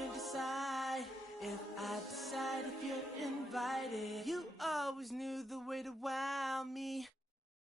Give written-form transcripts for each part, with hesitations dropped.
can decide if I decide if you're invited. You always knew the way to wow me.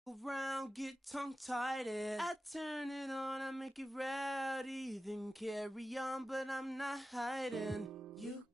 Around, get tongue-tied. I turn it on, I make it rowdy, then carry on, but I'm not hiding. You,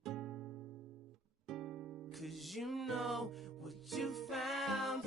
'cause you know what you found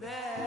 bad.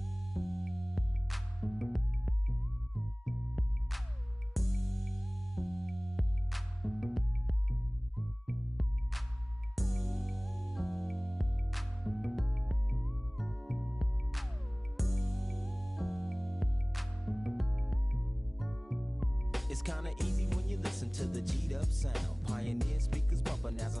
It's kinda easy when you listen to the G'd up sound. Pioneer speakers bumping as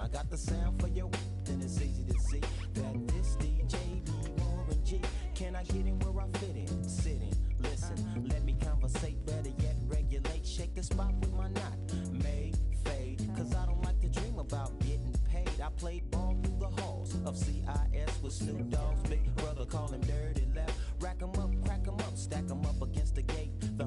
I got the sound for your, then it's easy to see that this DJ be Warren G. Can I get in where I fit in? Sit in, listen, let me conversate, better yet regulate. Shake the spot with my knot, made, fade, 'cause I don't like to dream about getting paid. I played ball through the halls of CIS with Snoop Dogg's big brother, call him Dirty Left. Rack 'em up, crack 'em up, stack 'em up against the gate. The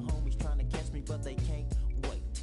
homies trying to catch me, but they can't wait.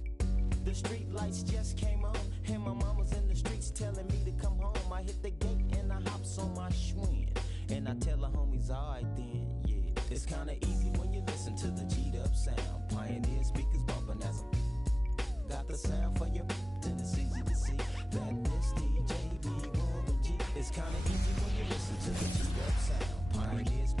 The street lights just came on, and my mama's in the streets telling me to come home. I hit the gate and I hops on my Schwinn, and I tell the homies, alright then, yeah. It's kinda easy when you listen to the G'd up sound. Pioneer speakers bumping as I got the sound for your, then it's easy to see that this DJ be Warren G. It's kinda easy when you listen to the G'd up sound. Pioneer speakers.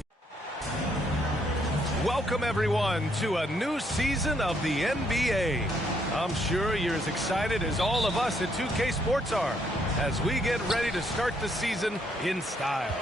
Welcome, everyone, to a new season of the NBA. I'm sure you're as excited as all of us at 2K Sports are as we get ready to start the season in style.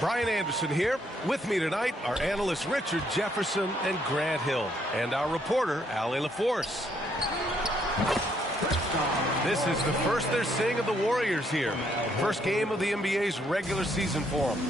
Brian Anderson here. With me tonight are analysts Richard Jefferson and Grant Hill, and our reporter, Allie LaForce. This is the first they're seeing of the Warriors here. First game of the NBA's regular season for them.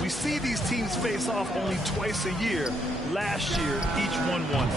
We see these teams face off only twice a year. Last year, each one won.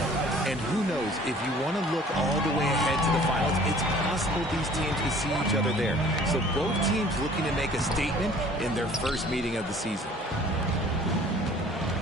And who knows, if you want to look all the way ahead to the finals, it's possible these teams could see each other there. So both teams looking to make a statement in their first meeting of the season.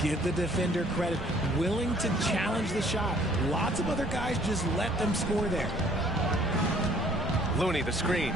Give the defender credit, willing to challenge the shot. Lots of other guys just let them score there. Looney, the screen.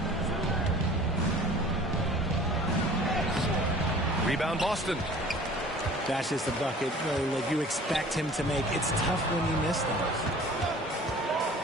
Rebound, Boston. That's just a bucket like you expect him to make. It's tough when you miss them.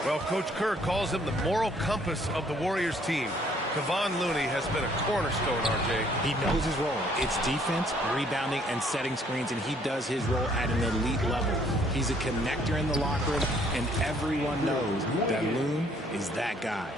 Well, Coach Kerr calls him the moral compass of the Warriors team. Kevon Looney has been a cornerstone, RJ. He knows his role. It's defense, rebounding, and setting screens, and he does his role at an elite level. He's a connector in the locker room, and everyone knows that Loon is that guy.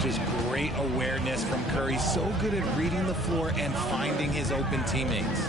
Just great awareness from Curry. So good at reading the floor and finding his open teammates.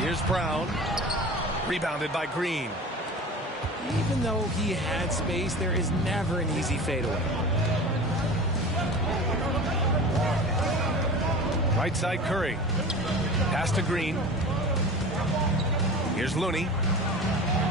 Here's Brown. Rebounded by Green. Even though he had space, there is never an easy fadeaway. Right side Curry. Pass to Green. Here's Looney.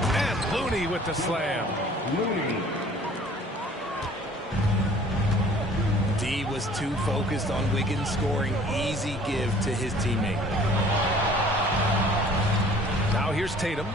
And Looney with the slam. just too focused on Wiggins scoring. Easy give to his teammate. Now here's Tatum.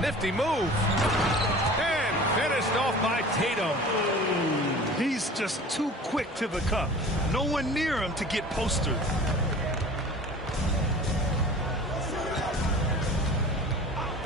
Nifty move. And finished off by Tatum. He's just too quick to the cup. No one near him to get postered.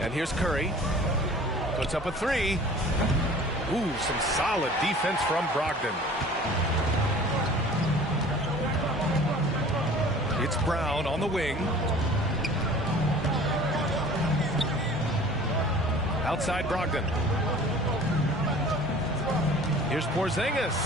And here's Curry. Puts up a three. Ooh, some solid defense from Brogdon. It's Brown on the wing. Outside Brogdon. Here's Porzingis.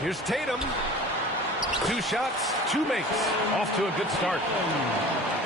Here's Tatum. 2 shots, 2 makes. Off to a good start.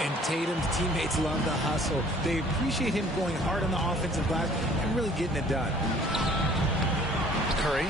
And Tatum's teammates love the hustle. They appreciate him going hard on the offensive glass and really getting it done. Curry.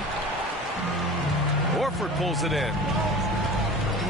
Horford pulls it in.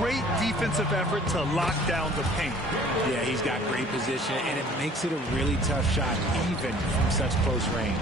Great defensive effort to lock down the paint. Yeah, he's got great position, and it makes it a really tough shot, even from such close range.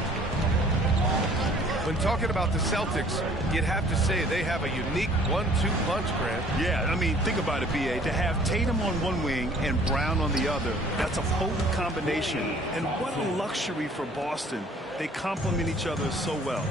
When talking about the Celtics, you'd have to say they have a unique 1-2 punch, Grant. Yeah, I mean, think about it, B.A. To have Tatum on one wing and Brown on the other, that's a potent combination. And what a luxury for Boston. They complement each other so well.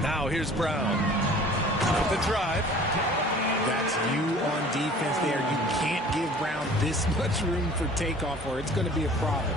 Now here's Brown. With the drive. That's you on defense there. You can't give Brown this much room for takeoff or it's going to be a problem.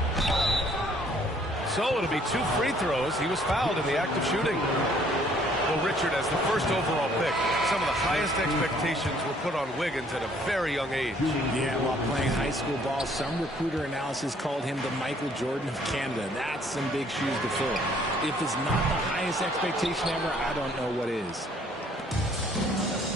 So it'll be 2 free throws. He was fouled in the act of shooting. Well, Richard, as the first overall pick, some of the highest expectations were put on Wiggins at a very young age. Yeah, while playing high school ball, some recruiter analysis called him the Michael Jordan of Canada. That's some big shoes to fill. If it's not the highest expectation ever, I don't know what is.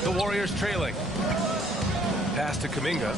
The Warriors trailing. Pass to Kuminga.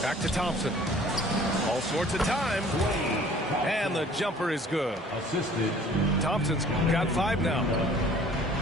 Back to Thompson. All sorts of time. And the jumper is good. Thompson's got 5 now.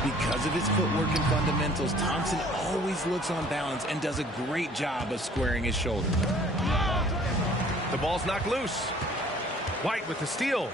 Because of his footwork and fundamentals, Thompson always looks on balance and does a great job of squaring his shoulders. The ball's knocked loose. White with the steal.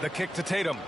The kick to Tatum.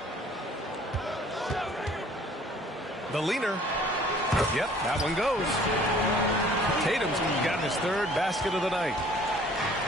The leaner. Yep, that one goes. Tatum's got his 3rd basket of the night.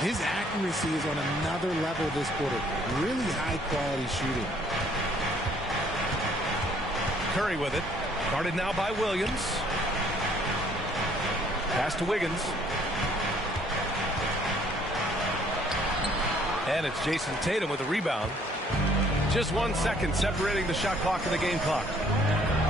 His accuracy is on another level this quarter. Really high-quality shooting. Curry with it. Guarded now by Williams. Pass to Wiggins. And it's Jason Tatum with a rebound. Just 1 second separating the shot clock and the game clock.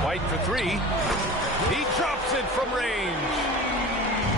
White for 3. He drops it from range.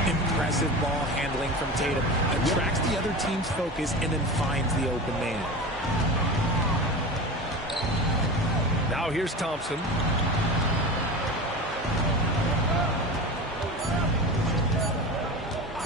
Impressive ball handling from Tatum. Attracts the other team's focus and then finds the open man. Now here's Thompson.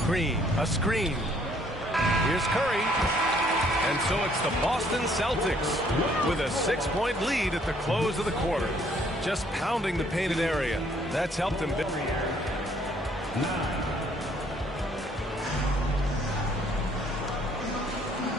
Green, a screen. Here's Curry. And so it's the Boston Celtics with a 6-point lead at the close of the quarter. Just pounding the painted area. That's helped them.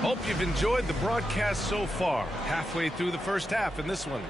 Hope you've enjoyed the broadcast so far. Halfway through the first half in this one.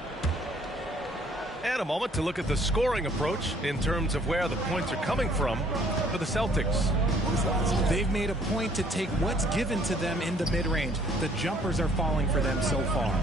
And a moment to look at the scoring approach in terms of where the points are coming from for the Celtics. They've made a point to take what's given to them in the mid-range. The jumpers are falling for them so far.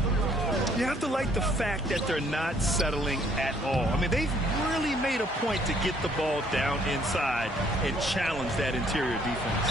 You have to like the fact that they're not settling at all. I mean, they've really made a point to get the ball down inside and challenge that interior defense.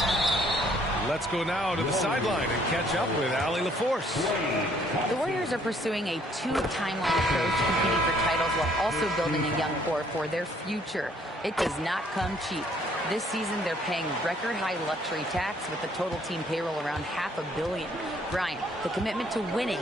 Let's go now to the sideline and catch up with Allie LaForce. The Warriors are pursuing a 2-timeline approach, competing for titles while also building a young core for their future. It does not come cheap. This season, they're paying record-high luxury tax with the total team payroll around $500 million. Brian, the commitment to winning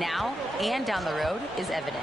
now and down the road is evident.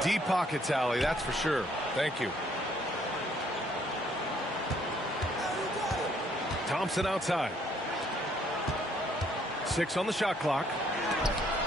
Deep pockets, Allie, that's for sure. Thank you. Thompson outside. 6 on the shot clock.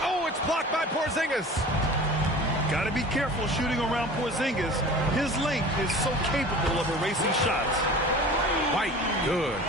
Oh, it's blocked by Porzingis. Got to be careful shooting around Porzingis. His length is so capable of erasing shots. White, good.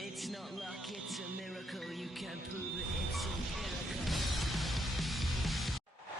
It's not luck, it's a miracle. You can't prove it, it's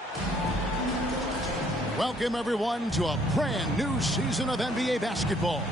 empirical. Welcome, everyone, to a brand new season of NBA basketball.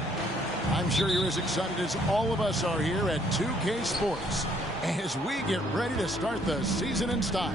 I'm sure you're as excited as all of us are here at 2K Sports as we get ready to start the season in style.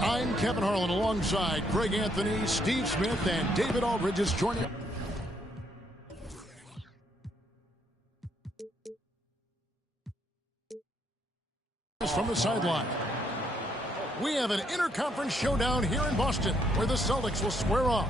I'm Kevin Harlan alongside Greg Anthony, Steve Smith, and David Aldridge is joining us from the sideline. We have an interconference showdown here in Boston where the Celtics will square off.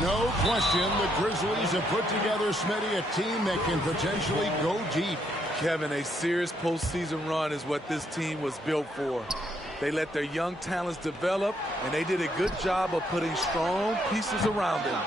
No question, the Grizzlies have put together, Smitty, a team that can potentially go deep. Kevin, a serious postseason run is what this team was built for. They let their young talents develop, and they did a good job of putting strong pieces around them.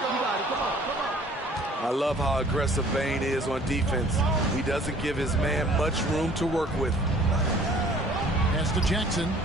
I love how aggressive Bane is on defense. He doesn't give his man much room to work with. Pass to Jackson.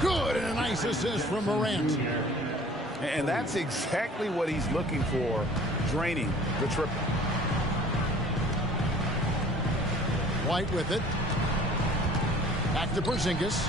Good, and a nice assist from Morant. And that's exactly what he's looking for, draining the triple. White with it. Back to Porzingis.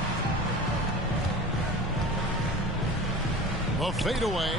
A fadeaway.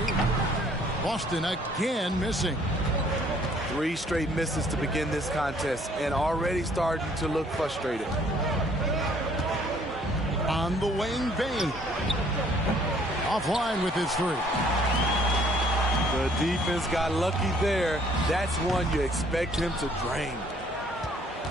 Boston again missing. 3 straight misses to begin this contest and already starting to look frustrated. On the wing, Bane. Offline with his 3. The defense got lucky there. That's one you expect him to drain.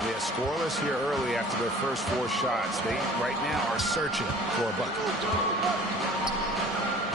Yeah, scoreless here early after their first 4 shots. They right now are searching for a bucket.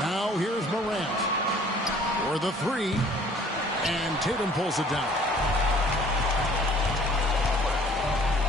Now here's Morant for the 3, and Tatum pulls it down.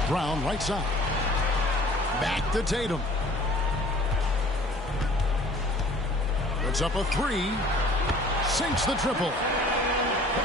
Brown right side. Back to Tatum. Puts up a 3. Sinks the triple.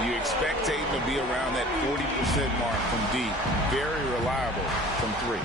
You expect Tatum to be around that 40% mark from deep. Very reliable from 3.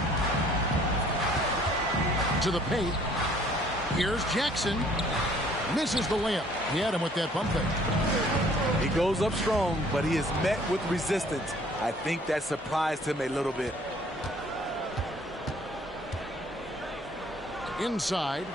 To the paint. Here's Jackson. Misses the layup. He had him with that pump fake. He goes up strong, but he is met with resistance. I think that surprised him a little bit. Inside.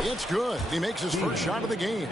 It's good. He makes his first shot of the game.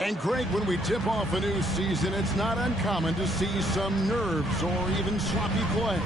And Greg, when we tip off a new season, it's not uncommon to see some nerves or even sloppy play.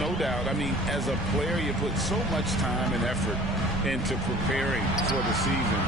No doubt. I mean, as a player, you put so much time and effort into preparing for the season.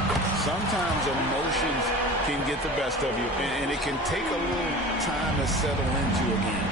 Sometimes emotions can get the best of you, and it can take a little time to settle into a game.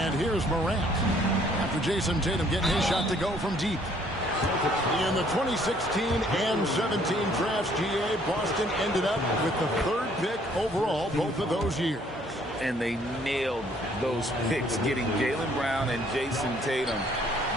And here's Morant. After Jason Tatum getting his shot to go from deep. In the 2016 and 17 drafts, GA, Boston ended up with the 3rd pick overall both of those years. And they nailed those picks, getting Jaylen Brown and Jason Tatum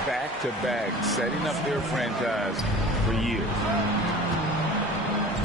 back-to-back, setting up their franchise for years.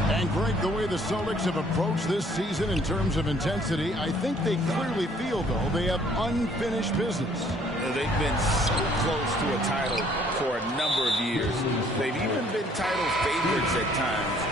And, Greg, the way the Celtics have approached this season in terms of intensity, I think they clearly feel, though, they have unfinished business. They've been so close to a title for a number of years. They've even been title favorites at times.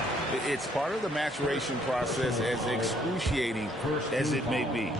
It's part of the maturation process, as excruciating as it may be.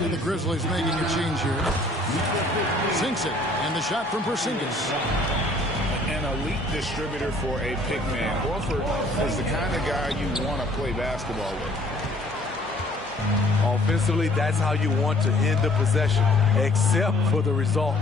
And the Grizzlies making a change here. Sinks it, and the shot from Porzingis. An elite distributor for a pick man. Horford is the kind of guy you want to play basketball with. Offensively, that's how you want to end the possession, except for the result.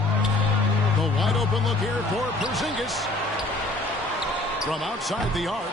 The wide open look here for Porzingis. From outside the arc.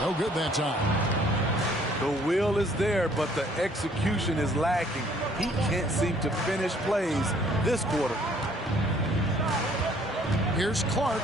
No good that time. The will is there, but the execution is lacking. He can't seem to finish plays this quarter. Here's Clark.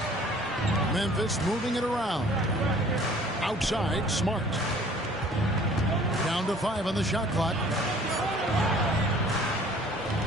Memphis moving it around. Outside, Smart. Down to 5 on the shot clock.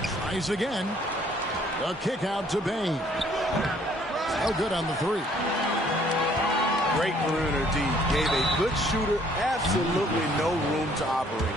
Tries again. The kick out to Bain. No good on the 3. Great perimeter D. Gave a good shooter absolutely no room to operate.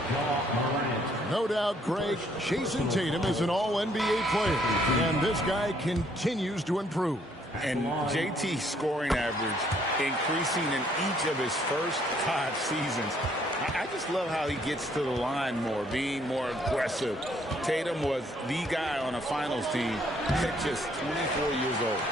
No doubt, Greg, Jason Tatum is an all-NBA player, and this guy continues to improve. And JT's scoring average increasing in each of his first 5 seasons. I just love how he gets to the line more, being more aggressive. Tatum was the guy on a finals team at just 24 years old.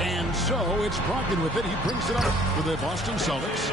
And so it's Brogdon with it. He brings it up for the Boston Celtics.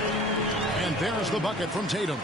And there's the bucket from Tatum.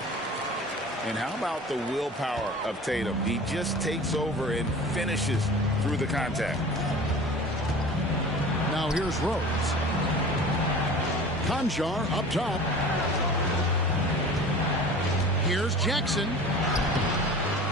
And how about the willpower of Tatum? He just takes over and finishes through the contact. Now here's Rhodes. Conjar up top. Here's Jackson.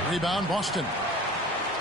Rebound Boston.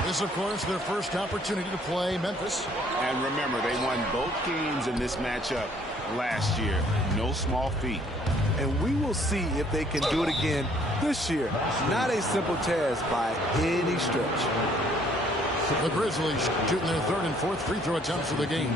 This, of course, their first opportunity to play Memphis. And remember, they won both games in this matchup last year. No small feat. And we will see if they can do it again this year. Not a simple task by any stretch. The Grizzlies shooting their 3rd and 4th free throw attempts of the game.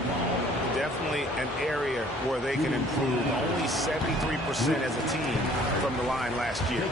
Definitely an area where they can improve. Only 73% as a team from the line last year.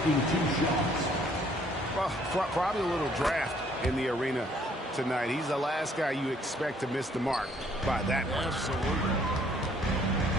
Well, probably a little draft in the arena tonight. He's the last guy you expect to miss the mark by that much. Absolutely.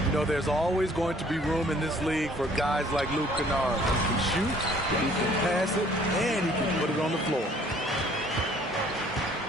You know, there's always going to be room in this league for guys like Luke Kennard. He can shoot, he can pass it, and he can put it on the floor.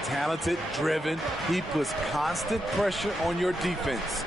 Talented, driven, he puts constant pressure on your defense.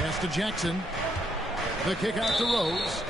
Pass to Jackson. The kick out to Rose.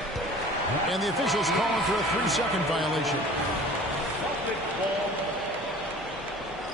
And the officials calling for a 3-second violation.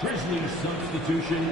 Grizzlies substitution,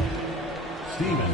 Steven.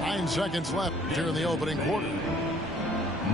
9 seconds left here in the opening quarter.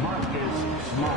Marcus Smart.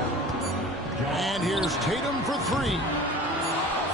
And here's Tatum for 3.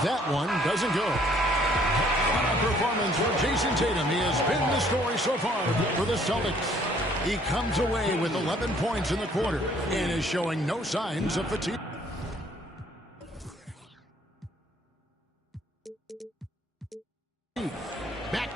That one doesn't go. What a performance for Jason Tatum. He has been the story so far for the Celtics. He comes away with 11 points in the quarter and is showing no signs of fatigue. Back.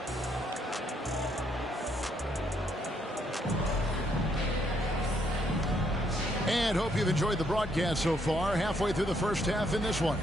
And hope you've enjoyed the broadcast so far. Halfway through the first half in this one.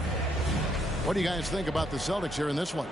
What do you guys think about the Celtics here in this one?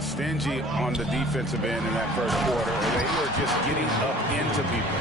Stingy on the defensive end in that first quarter. They were just getting up into people.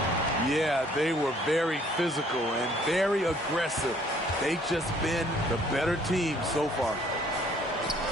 Yeah, they were very physical and very aggressive. They've just been the better team so far.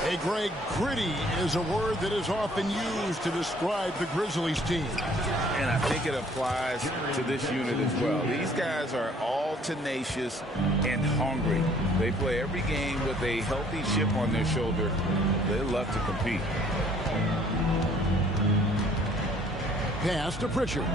Hey, Greg, gritty is a word that is often used to describe the Grizzlies team. And I think it applies to this unit as well. These guys are all tenacious and hungry. They play every game with a healthy chip on their shoulder. They love to compete. Pass to Pritchard.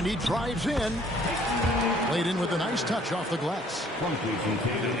And he drives in. Laid in with a nice touch off the glass.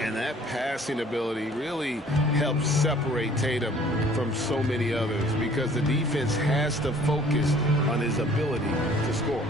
And that passing ability really helps separate Tatum from so many others because the defense has to focus on his ability to score.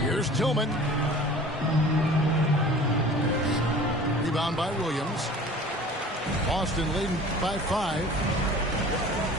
Here's Tillman. Rebound by Williams. Boston leading by 5.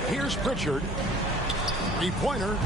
Here's Pritchard. Three-pointer.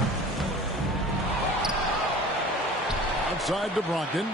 Outside to Brogdon.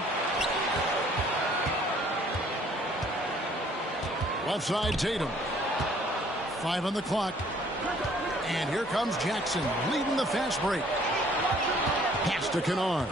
Left side, Tatum. 5 on the clock. And here comes Jackson, leading the fast break. Pass to Kennard.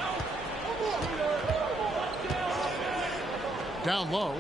Down low.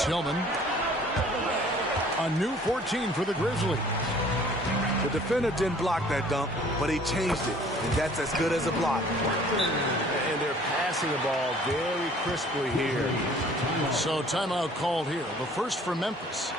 Tillman. A new 14 for the Grizzlies. The defender didn't block that dunk, but he changed it, and that's as good as a block. And they're passing the ball very crisply here. So timeout called here. The first for Memphis.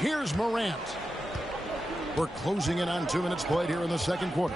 Here's Morant. We're closing in on 2 minutes played here in the second quarter.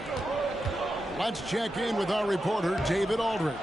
Let's check in with our reporter, David Aldridge.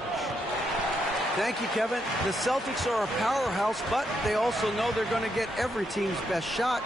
Thank you, Kevin. The Celtics are a powerhouse, but they also know they're going to get every team's best shot,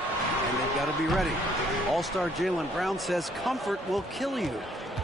and they've got to be ready. All-star Jaylen Brown says comfort will kill you.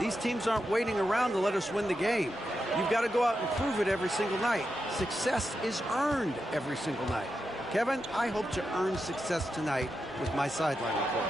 These teams aren't waiting around to let us win the game. You've got to go out and prove it every single night. Success is earned every single night. Kevin, I hope to earn success tonight with my sideline report.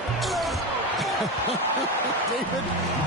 David,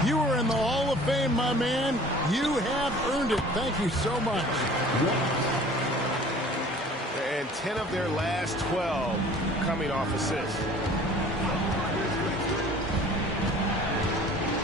you are in the Hall of Fame, my man. You have earned it. Thank you so much. And 10 of their last 12 coming off assists.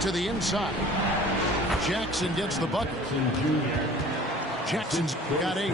To the inside. Jackson gets the bucket. Jackson's got 8.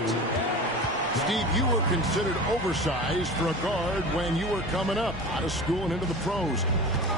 Steve, you were considered oversized for a guard when you were coming up out of school and into the pros.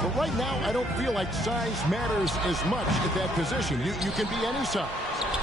But right now, I don't feel like size matters as much at that position. You can be any size.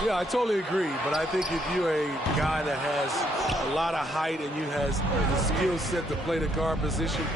Yeah, I totally agree. But I think if you're a guy that has a lot of height and you has the skill set to play the guard position,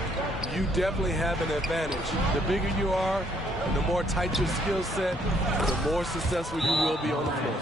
you definitely have an advantage. The bigger you are and the more tight your skill set, the more successful you will be on the floor.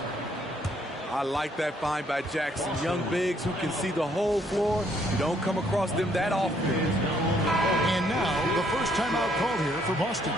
I like that find by Jackson. Young bigs who can see the whole floor. You don't come across them that often. And now, the first timeout called here for Boston.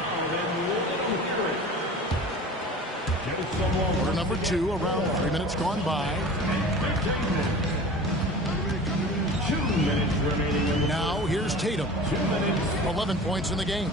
Quarter number 2, around 3 minutes gone by. 2 minutes remaining. Now, here's Tatum. 11 points in the game.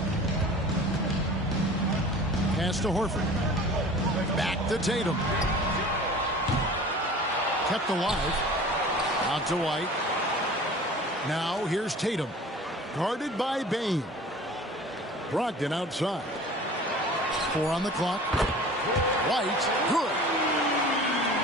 Pass to Horford. Back to Tatum. Kept alive. Out to White. Now here's Tatum. Guarded by Bane. Brogdon outside. 4 on the clock. White, good.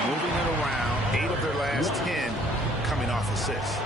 Moving it around. 8 of their last 10 coming off assists.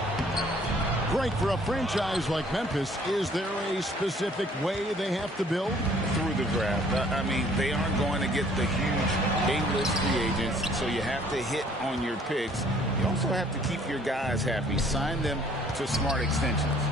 Great for a franchise like Memphis. Is there a specific way they have to build? Through the draft. I mean, they aren't going to get the huge A-list free agents, so you have to hit on your picks. You also have to keep your guys happy. Sign them to smart extensions.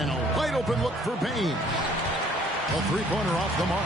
And a wide open look for Payne. A three-pointer off the mark.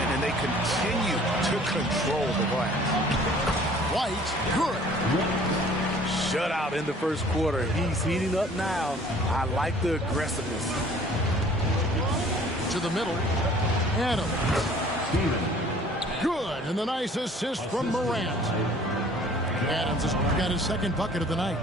And then they continue to control the glass. White, good. Shutout in the first quarter. He's heating up now. I like the aggressiveness. To the middle. Adams. Good, and the nice assist from Morant. Adams has got his second bucket of the night.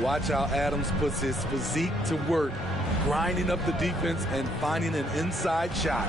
Watch how Adams puts his physique to work, grinding up the defense and finding an inside shot.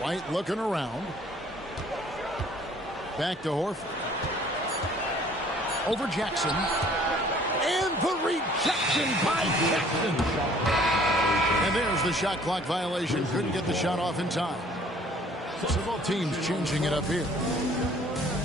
White looking around. Back to Horford. Over Jackson. And the rejection by Jackson. And there's the shot clock violation. Couldn't get the shot off in time. So both teams changing it up here.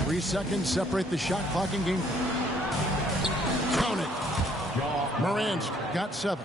3 seconds separate the shot clock in game. Count it. Morant's got 7.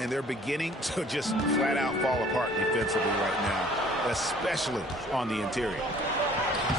And they're beginning to just flat out fall apart defensively right now, especially on the interior.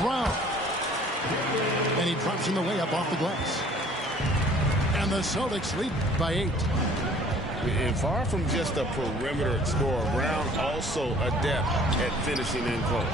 Brown. And he drops in the way up off the glass. And the Celtics lead by 8. And far from just a perimeter scorer, Brown also adept at finishing in close.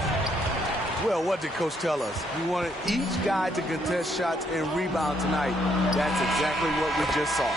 Well, what did Coach tell us? He wanted each guy to contest shots and rebound tonight. That's exactly what we just saw.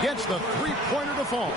Gets the three-pointer to fall.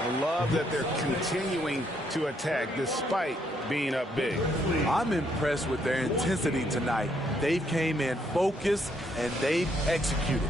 I love that they're continuing to attack despite being up big. I'm impressed with their intensity tonight. They've came in focused and they've executed.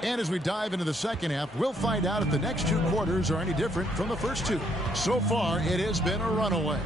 And as we dive into the second half, we'll find out if the next 2 quarters are any different from the first 2. So far, it has been a runaway.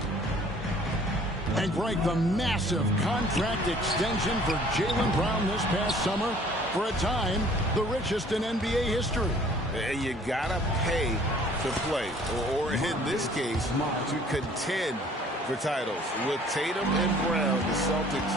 And Greg, the massive contract extension for Jaylen Brown this past summer, for a time, the richest in NBA history. And you gotta pay to play, or in this case, to contend for titles. With Tatum and Brown, the Celtics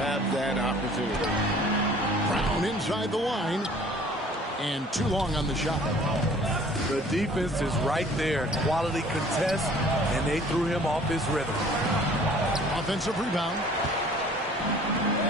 have that opportunity. Brown inside the line. And too long on the shot. The defense is right there. Quality contest, and they threw him off his rhythm. Offensive rebound.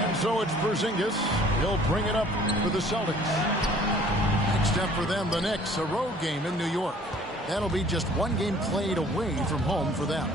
And so it's Porzingis. He'll bring it up for the Celtics. Next step for them, the Knicks, a road game in New York. That'll be just 1 game played away from home for them.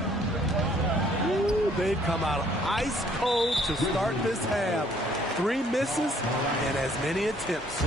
Ooh, they've come out ice cold to start this half. 3 misses and as many attempts.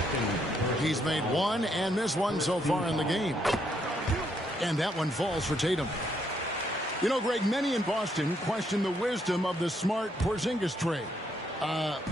He's made 1 and missed 1 so far in the game. And that one falls for Tatum. You know, Greg, many in Boston question the wisdom of the smart Porzingis trade.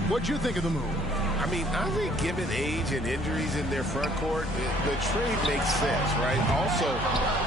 What'd you think of the move? I mean, I think given age and injuries in their front court, the trade makes sense, right? Also,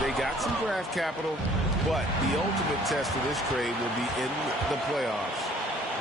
they got some draft capital, but the ultimate test of this trade will be in the playoffs.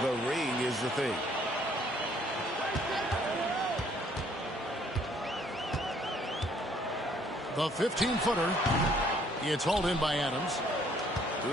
The ring is the thing. The 15-footer. It's hauled in by Adams.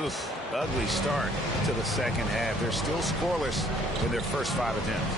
Oof, ugly start to the second half. They're still scoreless in their first 5 attempts.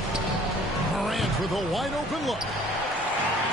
Morant with a wide-open look.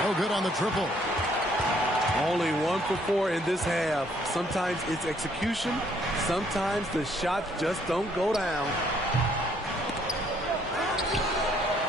No good on the triple. Only 1 for 4 in this half. Sometimes it's execution. Sometimes the shots just don't go down.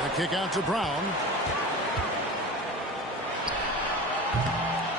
The kick out to Brown.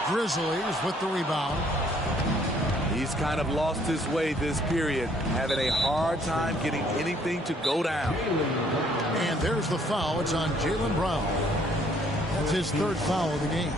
Grizzlies with the rebound. He's kind of lost his way this period, having a hard time getting anything to go down. And there's the foul. It's on Jaylen Brown. That's his 3rd foul of the game.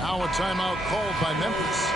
Now a timeout called by Memphis.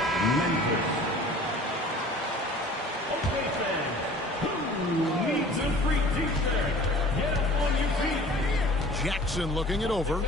Jackson looking it over.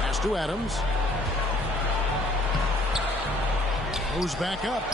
Pass to Adams. Moves back up.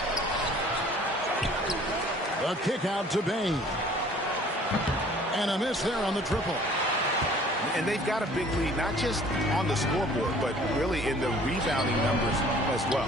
The kick out to Bain. And a miss there on the triple. And they've got a big lead, not just on the scoreboard, but really in the rebounding numbers as well.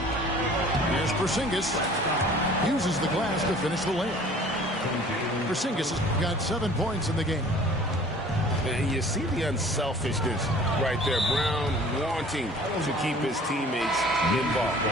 Here's Porzingis. Uses the glass to finish the layup. Porzingis has got 7 points in the game. And you see the unselfishness right there. Brown wanting to keep his teammates involved.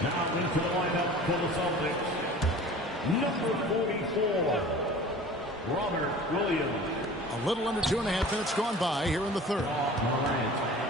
Now into the lineup for the Celtics, number 44, Robert Williams. A little under 2.5 minutes gone by here in the 3rd.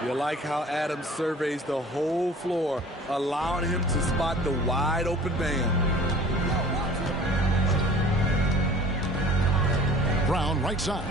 You like how Adams surveys the whole floor, allowing him to spot the wide open man. Brown right side.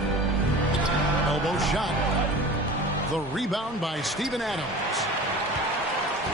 Elbow shot. The rebound by Steven Adams.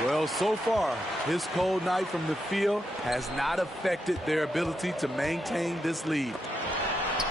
Well, so far, his cold night from the field has not affected their ability to maintain this lead.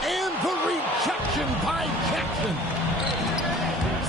And the rejection by Jackson.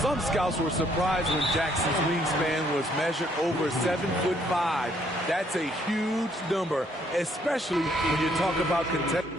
Some scouts were surprised when Jackson's wingspan was measured over 7'5". That's a huge number, especially when you talk about contested.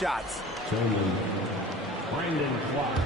Shots. Brandon Clark.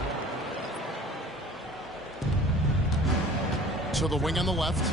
To the wing on the left.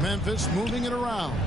Memphis moving it around.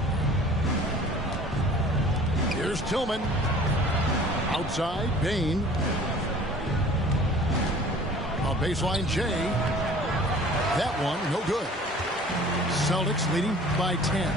Here's Tillman. Outside, Bain. A baseline J. That one, no good. Celtics leading by 10.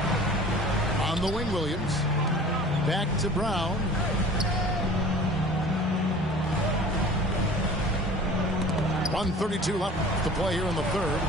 On the wing, Williams. Back to Brown. .132 left to play here in the third.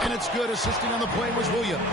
And it's good. Assisting on the play was Williams.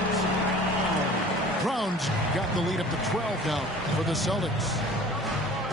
Brown's got the lead up to 12 now for the Celtics.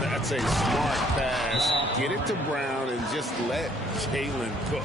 That's a smart pass. Get it to Brown and just let Jalen cook.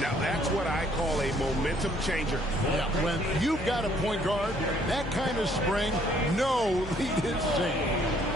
Now, that's what I call a momentum changer. Yeah, when you've got a point guard, that kind of spring, no lead is safe.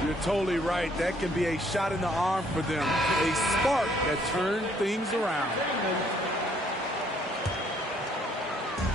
You're totally right. That can be a shot in the arm for them. A spark that turns things around.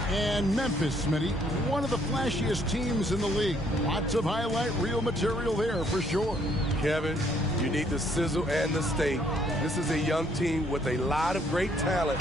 And Memphis, Smitty, one of the flashiest teams in the league. Lots of highlight reel material there for sure. Kevin, you need the sizzle and the steak. This is a young team with a lot of great talent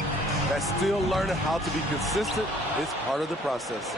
that's still learning how to be consistent. It's part of the process.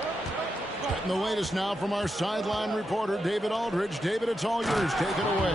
And the latest now from our sideline reporter, David Aldridge. David, it's all yours. Take it away.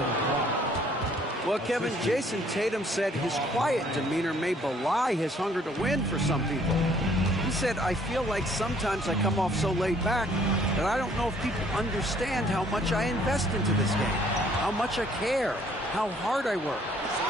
Well, Kevin, Jason Tatum said his quiet demeanor may belie his hunger to win for some people. He said, I feel like sometimes I come off so laid back that I don't know if people understand how much I invest into this game, how much I care, how hard I work.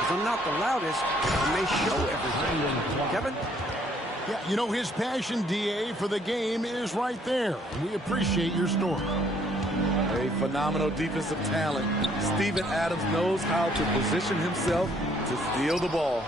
If I'm not the loudest, I may show everything. Kevin? Yeah, you know, his passion, DA, for the game is right there. We appreciate your story. A phenomenal defensive talent. Steven Adams knows how to position himself to steal the ball.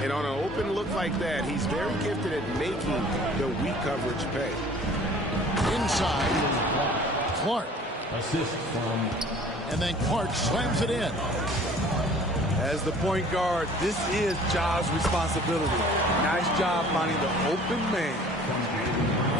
And on an open look like that, he's very gifted at making the weak coverage pay. Inside, Clark. Assist from. And then Clark slams it in. As the point guard, this is Ja's responsibility. Nice job finding the open man.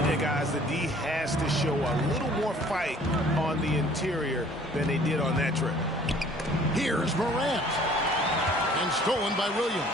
Yeah, guys, the D has to show a little more fight on the interior than they did on that trip. Here's Morant. And stolen by Williams.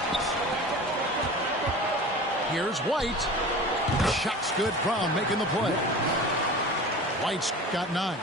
Here's White. Shot's good. Brown making the play. White's got 9.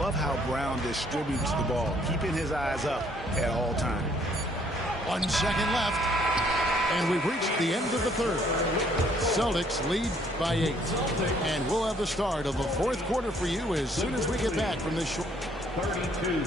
Love how Brown distributes the ball, keeping his eyes up at all times. 1 second left. And we've reached the end of the third. Celtics lead by 8. And we'll have the start of the fourth quarter for you as soon as we get back from this short. 32.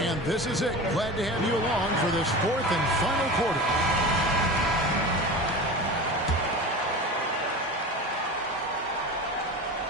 And this is it. Glad to have you along for this fourth and final quarter.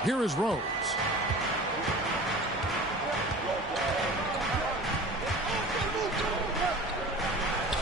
Here is Rose.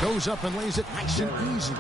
Goes up and lays it nice and easy.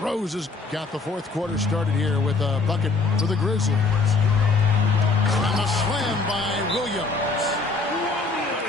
Rose has got the fourth quarter started here with a bucket for the Grizzlies. And a slam by Williams.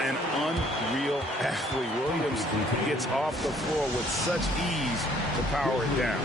An unreal athlete. Williams gets off the floor with such ease to power it down.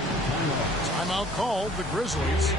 Timeout called, the Grizzlies.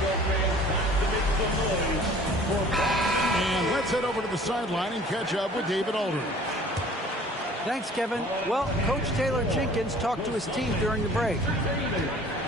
And let's head over to the sideline and catch up with David Aldridge. Thanks, Kevin. Well, Coach Taylor Jenkins talked to his team during the break.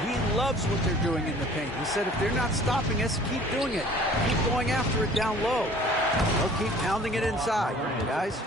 He loves what they're doing in the paint. He said if they're not stopping us, keep doing it. Keep going after it down low. They'll keep pounding it inside, guys.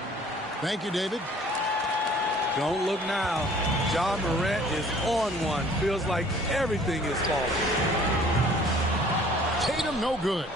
Thank you, David. Don't look now. Ja Morant is on one. Feels like everything is falling. Tatum no good.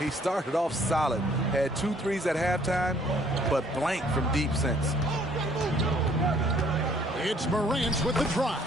He started off solid. Had 2 threes at halftime, but blank from deep since. It's Morant with the drive.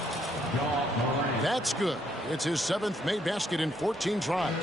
That's good. It's his 7th made basket in 14 tries.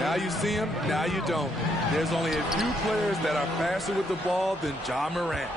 Now you see him, now you don't. There's only a few players that are faster with the ball than Ja Morant.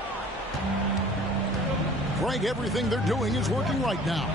Greg, everything they're doing is working right now.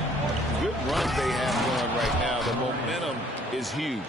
Good run they have going right now. The momentum is huge.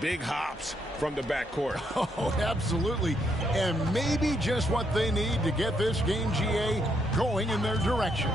Big hops from the backcourt. Oh, absolutely. And maybe just what they need to get this game, GA, going in their direction.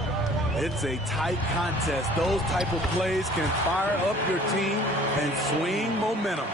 It's a tight contest. Those type of plays can fire up your team and swing momentum.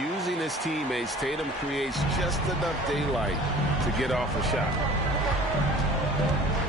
Using his teammates, Tatum creates just enough daylight to get off a shot.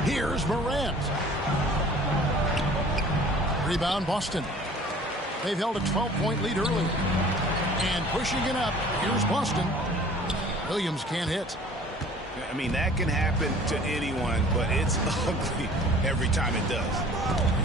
Here's Morant. Rebound, Boston. They've held a 12-point lead earlier. And pushing it up, here's Boston. Williams can't hit. I mean, that can happen to anyone, but it's ugly every time it does.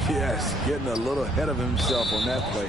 Yes, getting a little ahead of himself on that play.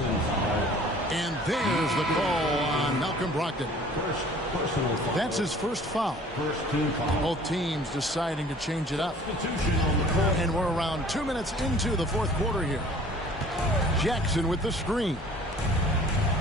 And there's the call on Malcolm Brogdon. That's his first foul. Both teams deciding to change it up. And we're around 2 minutes into the fourth quarter here. Jackson with the screen.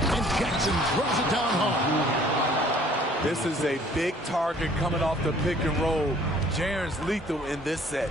And Jackson throws it down hard. This is a big target coming off the pick and roll. Jaren's lethal in this set.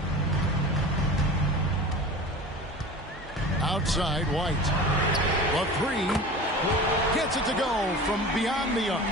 Outside, White. The three. Gets it to go from beyond the arc.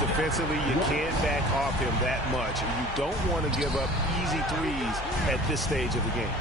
Defensively, you can't back off him that much. You don't want to give up easy threes at this stage of the game.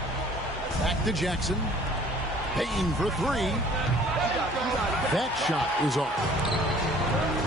Back to Jackson. Payne for three. That shot is off.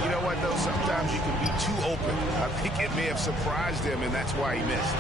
You know what, though? Sometimes you can be too open. I think it may have surprised him, and that's why he missed.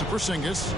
To Porzingis.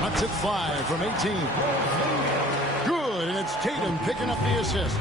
Lets it fly from 18. Good, and it's Tatum picking up the assist.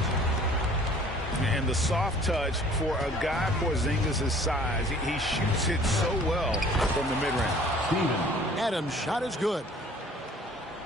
And the soft touch for a guy Porzingis' size. He shoots it so well from the mid-range. Adams' shot is good.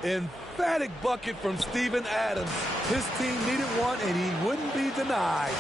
Emphatic bucket from Steven Adams. His team needed one, and he wouldn't be denied.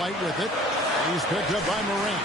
White with it. He's picked up by Morant.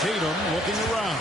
Tatum looking around.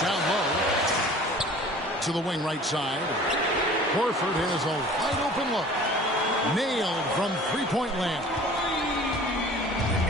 Down low. To the wing right side. Horford has a wide open look. Nailed from three-point land.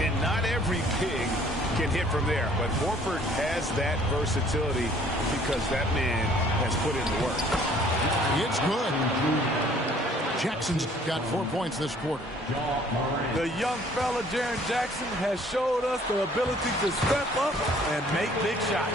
And not every big can hit from there, but Horford has that versatility because that man has put in the work. It's good. Jackson's got 4 points this quarter. The young fella, Jaren Jackson, has showed us the ability to step up and make big shots.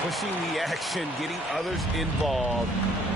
Pushing the action, getting others involved.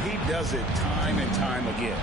He does it time and time again.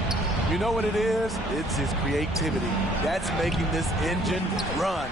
You know what it is? It's his creativity. That's making this engine run.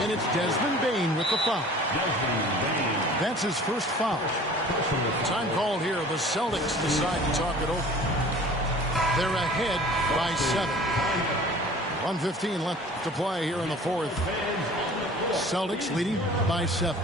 And it's Desmond Bane with the foul. That's his first foul. Time called here. The Celtics decide to talk it over. They're ahead by 7. 1:15 left to play here in the fourth. Celtics leading by 7.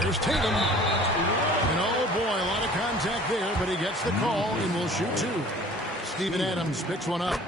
Here's Tatum. And oh boy, a lot of contact there, but he gets the call and will shoot two. Steven Adams picks one up.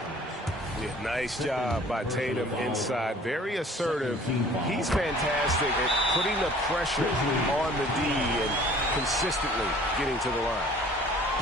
Yeah, nice job by Tatum inside. Very assertive. He's fantastic at putting the pressure on the D and consistently getting to the line.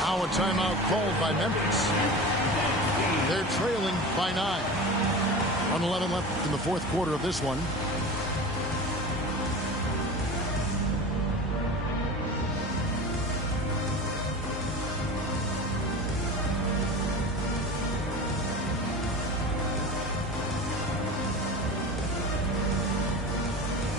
Now a timeout called by Memphis. They're trailing by 9. 1:11 left in the fourth quarter of this one.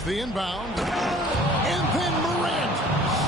Off the inbound. And then Morant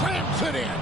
slams it in.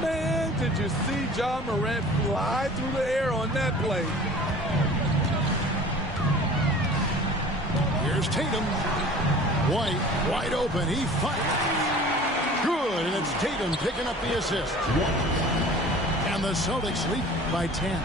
Man, did you see John Morant fly through the air on that play? Here's Tatum. White, wide open. He fires. Good, and it's Tatum picking up the assist. And the Celtics lead by 10.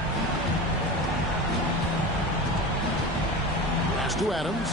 Pass to Adams.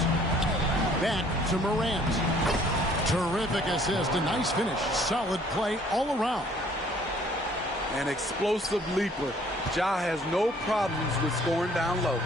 Back to Morant. Terrific assist, a nice finish. Solid play all around. An explosive leaper. Ja has no problems with scoring down low.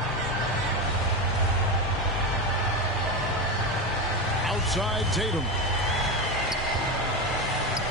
Outside Tatum.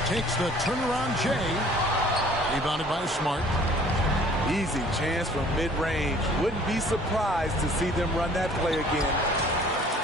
Takes the turnaround J. Rebounded by Smart. Easy chance from mid-range. Wouldn't be surprised to see them run that play again.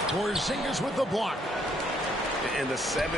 Porzingis with the block. And the 7-3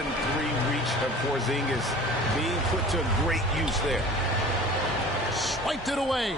reach of Porzingis being put to great use there. Swiped it away.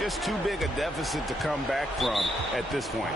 Just too big a deficit to come back from at this point.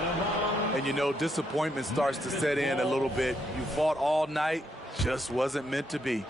And you know, disappointment starts to set in a little bit. You fought all night, just wasn't meant to be.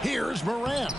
Here's Morant.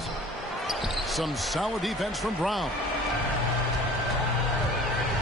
Some solid defense from Brown.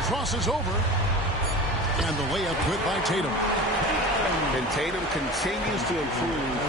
Crosses over. And the layup good by Tatum. And Tatum continues to improve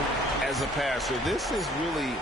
as a passer. This is really...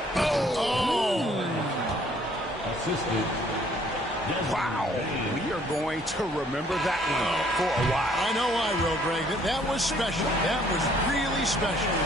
Assisted. Wow. We are going to remember that one for a while. I know I will, Greg. That was special. That was really special.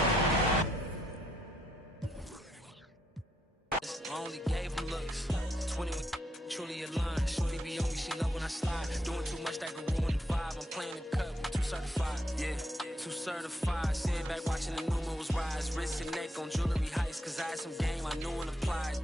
I only gave him looks. 20 with truly aligned. Shorty be on me, she love when I slide. Doing too much that could ruin the vibe. I'm playing the cut with 2 certified. Yeah, 2 certified. Sitting back watching the numerals rise. Wrist and neck on jewelry heist. Cause I had some game I knew and applied.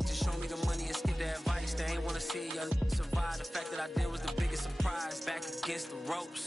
Just show me the money and skip the advice. They ain't wanna see y'all survive. The fact that I did was the biggest surprise. Back against the ropes.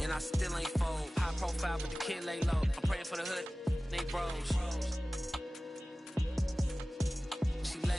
And I still ain't fold. High profile, but the kid lay low. I'm praying for the hood. They bros.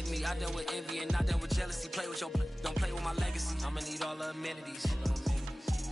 Me. I dealt with envy and I dealt with jealousy. Play with your don't play with my legacy. I'ma need all the amenities.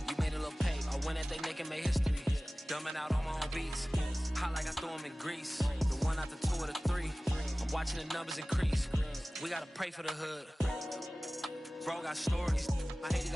You made a little pay. I went at they neck and made history. Dumbing out on my own beats. Hot like I threw them in grease. The 1 out the 2 or the 3. I'm watching the numbers increase. We gotta pray for the hood. Bro got stories. I hate it.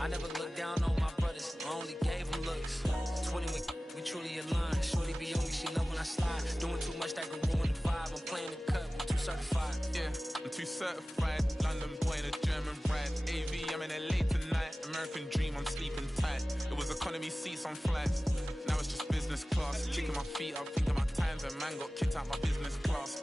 I never looked down on my brothers. I only gave them looks. 20 we truly aligned. Shorty be on me. She love when I slide. Doing too much that could ruin the vibe. I'm playing the cut. Certified. Yeah, I'm too certified. London boy in a German bride. AV, I'm in LA tonight. American dream, I'm sleeping tight. It was economy seats on flights. Now it's just business class. Kicking my feet up, thinking my times when man got kicked out my business class.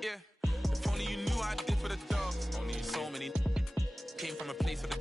Yeah, if only you knew what I did for the dogs. Only you so many came from a place where the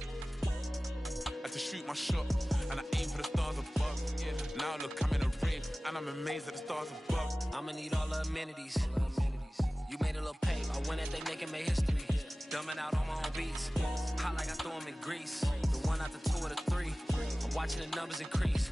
had to shoot my shot and I aim for the stars above. Yeah, now look, I'm in a rave and I'm amazed at the stars above. I'ma need all the amenities. You made a little pay. I went at they neck and made history. Dumbing out on my own beats. Hot like I threw them in grease. The 1 out the 2 or the 3. I'm watching the numbers increase.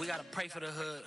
We gotta pray for the hood.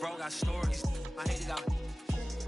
Bro got stories. I hate it.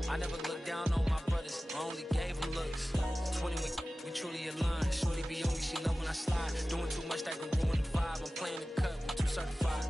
I never looked down on my brothers. I only gave them looks. 20 we truly aligned. Shorty be on me. She love when I slide. Doing too much that could ruin the vibe. I'm playing the cut with 2 certified.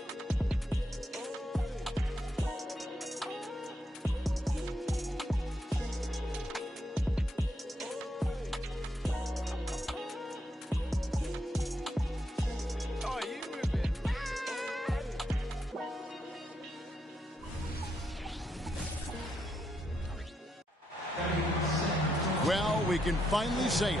Well, we can finally say it.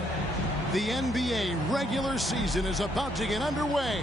The NBA regular season is about to get underway.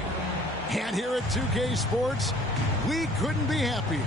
And here at 2K Sports, we couldn't be happier.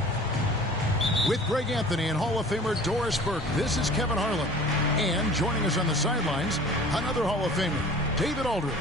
With Greg Anthony and Hall of Famer Doris Burke, this is Kevin Harlan. And joining us on the sidelines, another Hall of Famer, David Aldridge.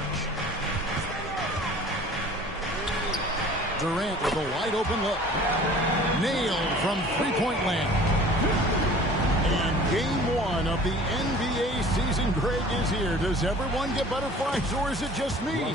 Durant with a wide open look. Nailed from three-point land. And Game 1 of the NBA season, Greg, is here. Does everyone get butterflies, or is it just me?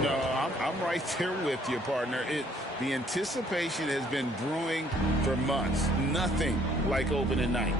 No, I'm right there with you, partner. The anticipation has been brewing for months. Nothing like opening night.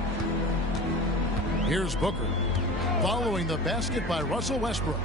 Here's Booker. Following the basket by Russell Westbrook.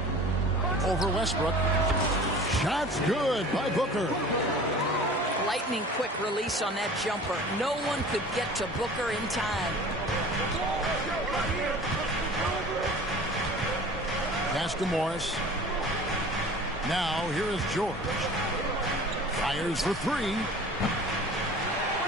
Over Westbrook. Shots good by Booker. Lightning quick release on that jumper. No one could get to Booker in time. Pass to Morris. Now here is George. Fires for three.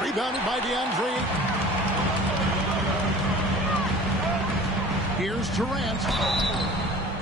Rebounded by DeAndre. Here's Durant.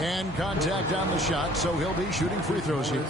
And contact on the shot, so he'll be shooting free throws here.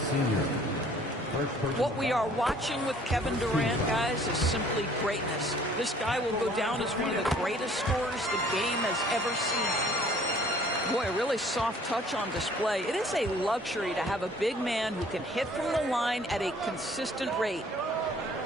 What we are watching with Kevin Durant, guys, is simply greatness. This guy will go down as one of the greatest scorers the game has ever seen. Boy, a really soft touch on display. It is a luxury to have a big man who can hit from the line at a consistent rate.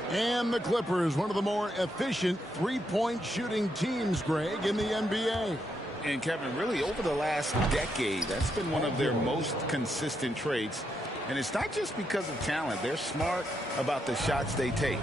And the Clippers, one of the more efficient three-point shooting teams, Greg, in the NBA. And Kevin, really over the last decade, that's been one of their most consistent traits. And it's not just because of talent. They're smart about the shots they take.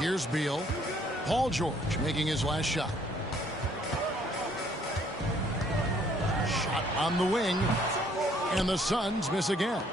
Here's Beal. Paul George making his last shot. Shot on the wing. And the Suns miss again.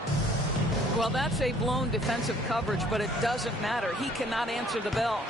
Well, that's a blown defensive coverage, but it doesn't matter. He cannot answer the bell.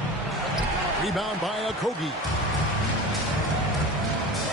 Rebound by Okogie.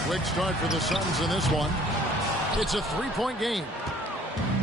Quick start for the Suns in this one. It's a three-point game.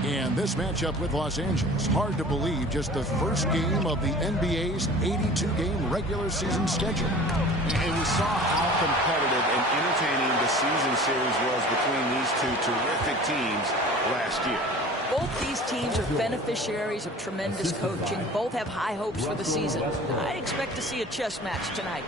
And this matchup with Los Angeles, hard to believe, just the first game of the NBA's 82-game regular season schedule. And we saw how competitive and entertaining the season series was between these two terrific teams last year. Both these teams are beneficiaries of tremendous coaching. Both have high hopes for the season. I expect to see a chess match tonight.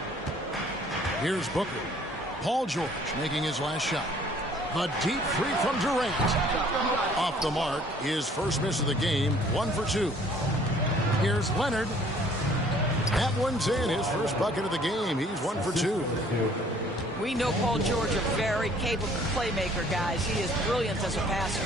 Here's Booker. Paul George making his last shot. The deep three from Durant. Off the mark, his first miss of the game, 1 for 2. Here's Leonard. That one's in, his first bucket of the game. He's 1 for 2. We know Paul George, a very capable playmaker, guys. He is brilliant as a passer.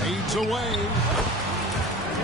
Fades away.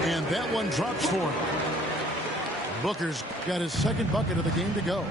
And that one drops for him. Booker's got his second bucket of the game to go.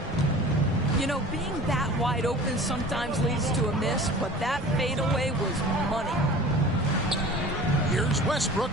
You know, being that wide open sometimes leads to a miss, but that fadeaway was money. Here's Westbrook.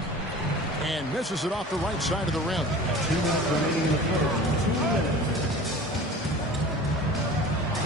And misses it off the right side of the rim. 2 minutes remaining in the first.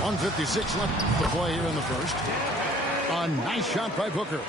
1:56 left to play here in the first. A nice shot by Booker.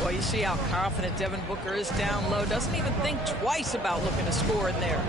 Well, you see how confident Devin Booker is down low. Doesn't even think twice about looking to score in there.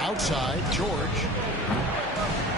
Outside, George.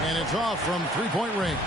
And it's off from three-point range.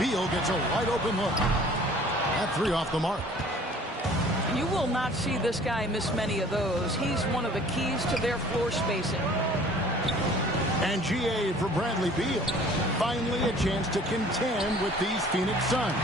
Beal gets a wide open look. That three off the mark. You will not see this guy miss many of those. He's one of the keys to their floor spacing. And GA for Bradley Beal. Finally a chance to contend with these Phoenix Suns.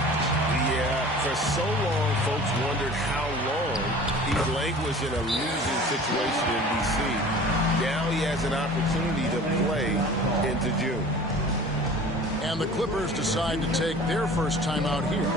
Yeah, for so long, folks wondered how long he languished in a losing situation in D.C. Now he has an opportunity to play into June. And the Clippers decide to take their first time out here.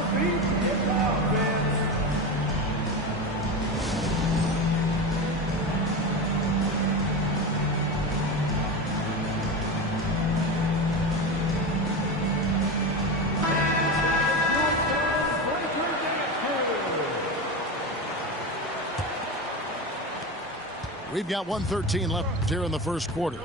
We've got 1:13 left here in the first quarter.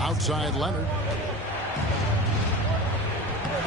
Outside Leonard.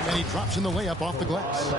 And he drops in the layup off the glass.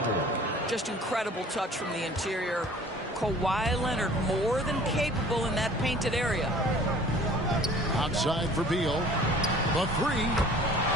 Just incredible touch from the interior. Kawhi Leonard more than capable in that painted area. Outside for Beal. The three.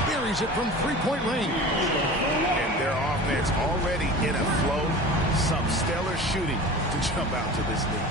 Buries it from three-point range. And their offense already in a flow. Some stellar shooting to jump out to this lead.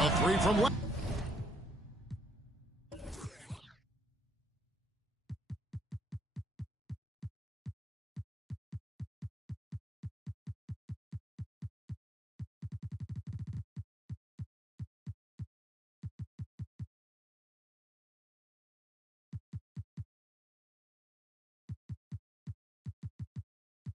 A three from Leonard.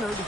Leonard.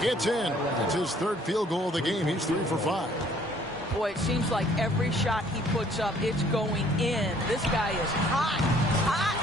It's in. It's his third field goal of the game. He's 3 for 5. Boy, it seems like every shot he puts up, it's going in. This guy is hot, hot.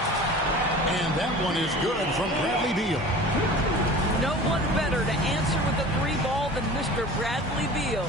And that one is good from Bradley Beal. No one better to answer with a 3-ball than Mr. Bradley Beal.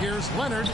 Here's Leonard.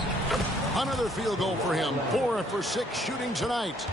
Another field goal for him. 4 for 6 shooting tonight.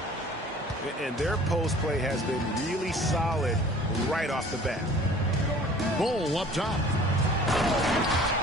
And their post play has been really solid right off the bat. Bull up top.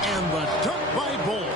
And the dunk by Bull.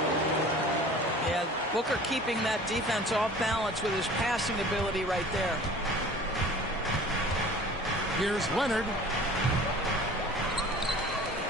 Yeah, Booker keeping that defense off balance with his passing ability right there. Here's Leonard.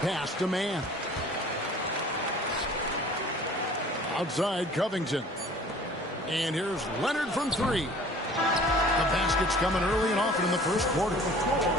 Pass to man. Outside Covington. And here's Leonard from 3. The basket's coming early and often in the first quarter.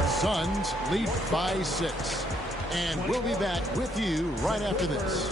Suns lead by 6. And we'll be back with you right after this.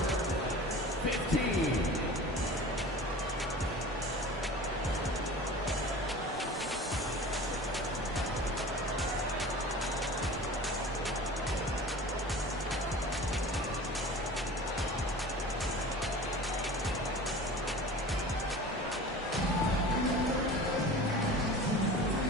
15.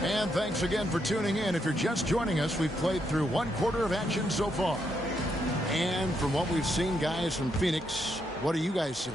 And thanks again for tuning in. If you're just joining us, we've played through 1 quarter of action so far. And from what we've seen, guys, from Phoenix, what do you guys see?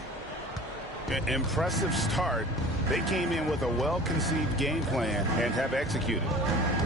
Impressive start. They came in with a well-conceived game plan and have executed.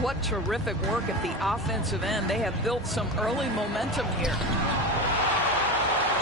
What terrific work at the offensive end. They have built some early momentum here.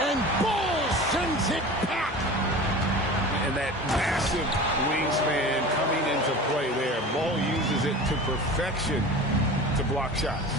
And Bull sends it back. And that massive wingspan coming into play there. Bull uses it to perfection to block shots.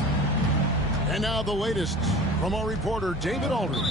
And now the latest from our reporter, David Aldridge.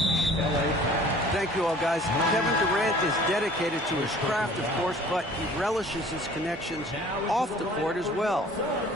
Thank you all, guys. Kevin Durant is dedicated to his craft, of course, but he relishes his connections off the court as well.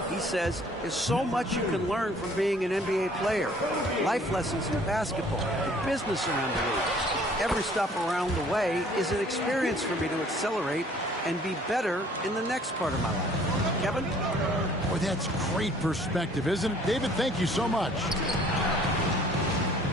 He says there's so much you can learn from being an NBA player. Life lessons in basketball, the business around the league. Every stop around the way is an experience for me to accelerate and be better in the next part of my life. Kevin? Boy, that's great perspective, isn't it? David, thank you so much.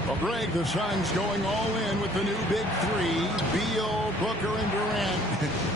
Well, Greg, the Suns going all in with the new big 3, Beal, Booker, and Durant.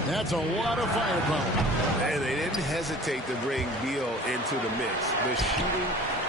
That's a lot of firepower. And they didn't hesitate to bring Beal into the mix. The shooting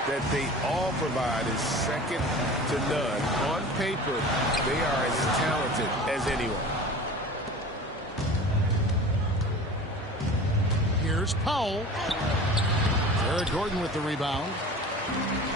that they all provide is second to none. On paper, they are as talented as anyone. Here's Powell. Eric Gordon with the rebound.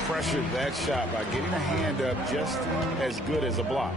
Pressured that shot by getting a hand up just as good as a block.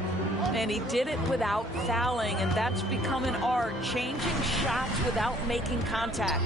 And he did it without fouling, and that's become an art, changing shots without making contact.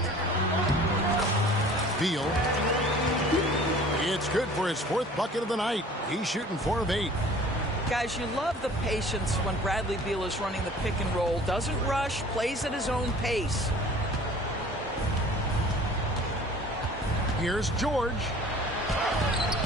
Beal. It's good for his 4th bucket of the night. He's shooting 4 of 8. Guys, you love the patience when Bradley Beal is running the pick and roll. Doesn't rush, plays at his own pace. Here's George.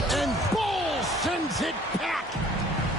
And Bull sends it back.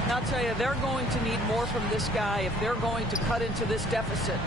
And I'll tell you, they're going to need more from this guy if they're going to cut into this deficit.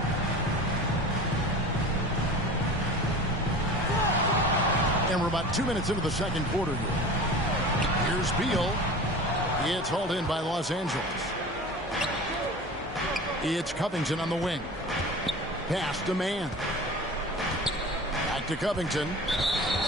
And we're about 2 minutes into the second quarter here. Here's Beal. It's hauled in by Los Angeles. It's Covington on the wing. Pass to man. Back to Covington.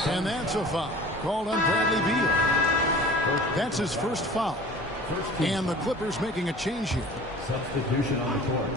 And that's a foul called on Bradley Beal. That's his first foul. And the Clippers making a change here. Substitution on the court.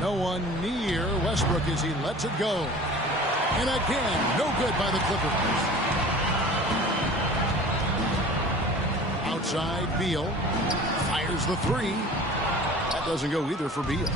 No one near Westbrook as he lets it go. And again, no good by the Clippers. Outside, Beal fires the 3. That doesn't go either for Beal.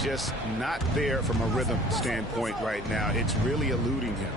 Just not there from a rhythm standpoint right now. It's really eluding him.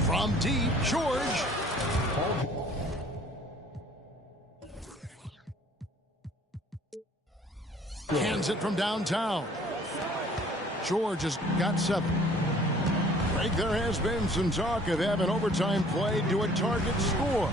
From deep, George. Hands it from downtown. George has got 7. Greg, there has been some talk of having overtime played to a target score.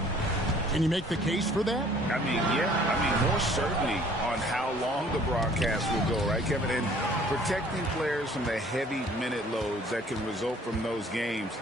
Can you make the case for that? I mean, yeah. I mean, more certainly on how long the broadcast will go, right, Kevin? And protecting players from the heavy minute loads that can result from those games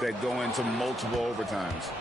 that go into multiple overtimes.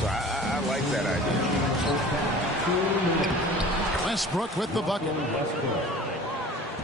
So I like that idea. Westbrook with the bucket.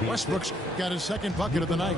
Westbrook's got his second bucket of the night.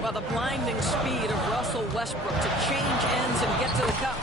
Well, the blinding speed of Russell Westbrook to change ends and get to the cup.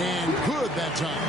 And good that time.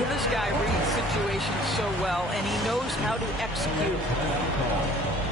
This guy reads situations so well, and he knows how to execute.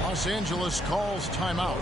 Los Angeles calls timeout.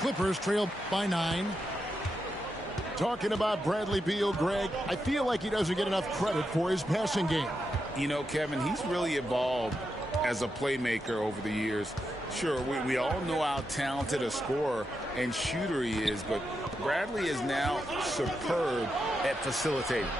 Clippers trail by 9. Talking about Bradley Beal, Greg, I feel like he doesn't get enough credit for his passing game. You know, Kevin, he's really evolved as a playmaker over the years. Sure, we all know how talented a scorer and shooter he is, but Bradley is now superb at facilitating.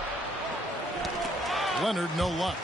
Leonard, no luck.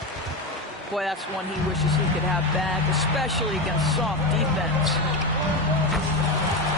Boy, that's one he wishes he could have back, especially against soft defense.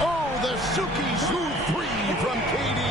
Oh, the Suki smooth three from KD.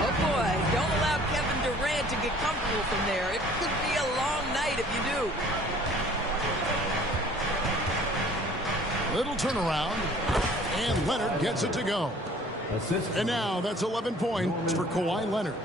Oh, boy, don't allow Kevin Durant to get comfortable from there. It could be a long night if you do. Little turnaround, and Leonard gets it to go. And now that's 11 points for Kawhi Leonard.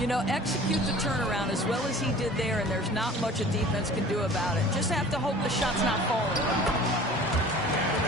You know, execute the turnaround as well as he did there, and there's not much a defense can do about it. Just have to hope the shot's not falling.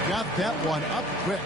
Got that one up quick.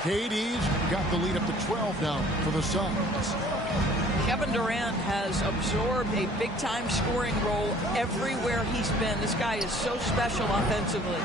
KD's got the lead up to 12 now for the Suns. Kevin Durant has absorbed a big-time scoring role everywhere he's been. This guy is so special offensively.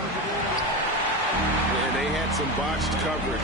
And they had some botched coverage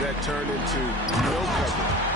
that turned into no coverage.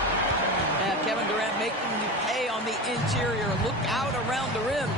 Yeah, Kevin Durant making you pay on the interior. Look out around the rim.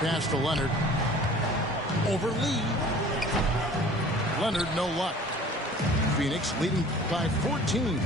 Pass to Leonard. Over Lee. Leonard, no luck. Phoenix leading by 14.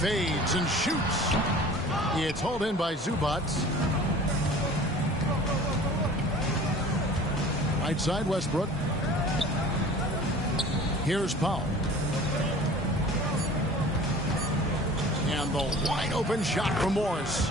Fades and shoots. It's hauled in by Zubac. Right side, Westbrook. Here's Powell. And the wide open shot from Morris.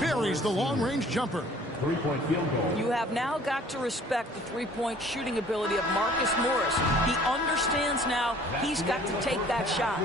Buries the long-range jumper. Three-point field goal. You have now got to respect the three-point shooting ability of Marcus Morris. He understands now he's got to take that shot.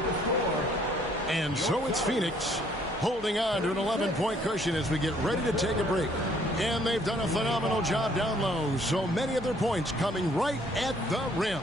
And so it's Phoenix holding on to an 11-point cushion as we get ready to take a break. And they've done a phenomenal job down low. So many of their points coming right at the rim.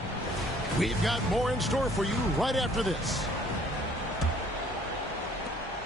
We've got more in store for you right after this.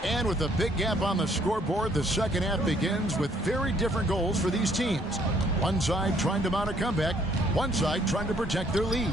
And with a big gap on the scoreboard, the second half begins with very different goals for these teams. One side trying to mount a comeback, one side trying to protect their lead.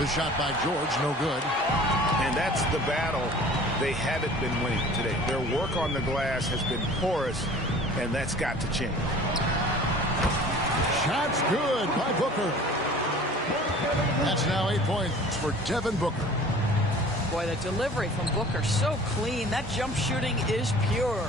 The shot by George, no good. And that's the battle they haven't been winning today. Their work on the glass has been porous, and that's got to change. Shot's good by Booker. That's now 8 points for Devin Booker. Boy, the delivery from Booker, so clean. That jump shooting is pure.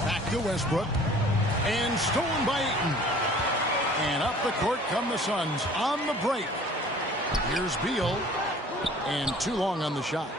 Back to Westbrook. And stolen by Ayton. And up the court come the Suns on the break. Here's Beal. And too long on the shot.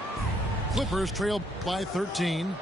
Clippers trail by 13.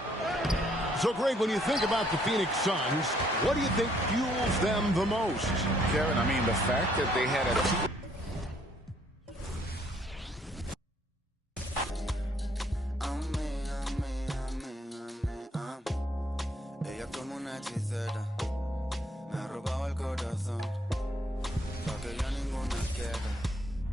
So, Greg, when you think about the Phoenix Suns, what do you think fuels them the most? Kevin, I mean, the fact that they had a team.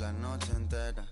La noche entera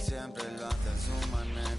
siempre lo hace a su manera.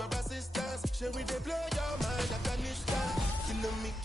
for assistance. Shall we they blow your mind, Afghanistan? Kilometers.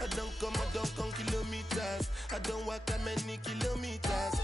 I don't come kilometers. I don't walk that many kilometers.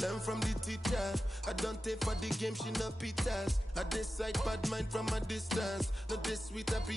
Learn from the teacher. I don't take for the game, she no pitas. I decide bad mind from a distance. Not this sweet, I be.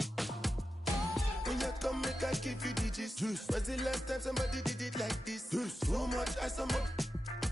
When you come, make I give you digits. When's the last time somebody did it like this? Too much ice on my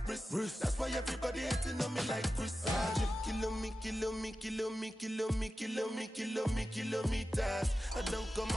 wrist. That's why everybody hating on me like Chris. Kilometers. I don't come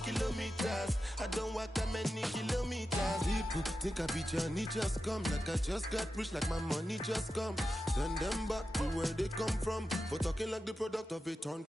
kilometers. I don't walk that many kilometers. People think I be Johnny just come. Like I just got rich, like my money just come. Send them back to where they come from. For talking like the product of a turn.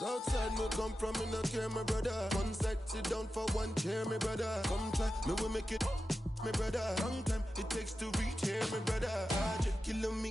Outside me come from, me no care, my brother. One side, sit down for one chair, my brother. Come try, me will make it, my brother. Long time it takes to reach here, my brother. Kilometers.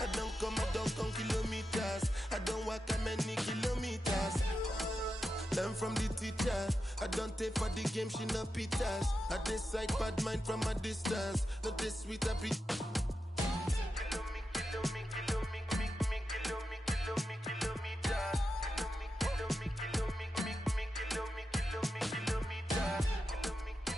I don't come kilometers. I don't walk that many kilometers. Learn from the teacher. I don't take for the game, she no pitas. I decide bad mind from a distance. Not this sweet, I be.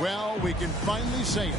Well, we can finally say it.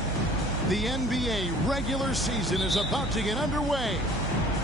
The NBA regular season is about to get underway.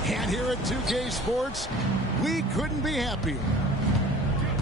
And here at 2K Sports, we couldn't be happier.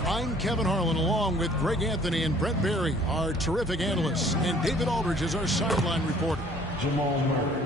I'm Kevin Harlan, along with Greg Anthony and Brent Barry, our terrific analysts, and David Aldridge is our sideline reporter. Jamal Murray.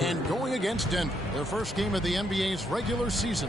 And going against Denver, their first game of the NBA's regular season.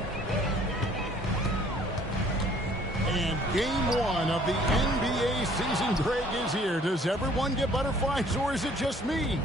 And game one of the NBA season, Greg, is here. Does everyone get butterflies, or is it just me?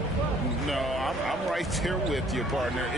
No, I'm right there with you, partner.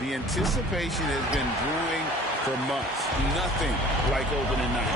The anticipation has been brewing for months. Nothing like opening night.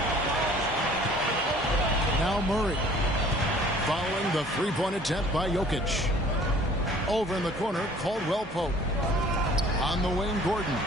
Now Murray, following the three-point attempt by Jokic. Over in the corner, Caldwell Pope. On the wing, Gordon.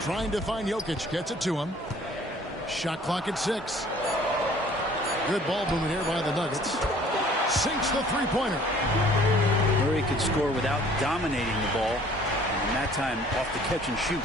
Trying to find Jokic, gets it to him. Shot clock at 6. Good ball movement here by the Nuggets. Sinks the three-pointer. Murray could score without dominating the ball. And that time off the catch and shoot.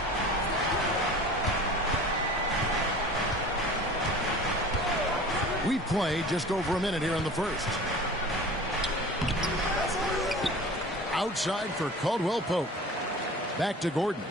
We play just over a minute here in the first. Outside for Caldwell Pope. Back to Gordon.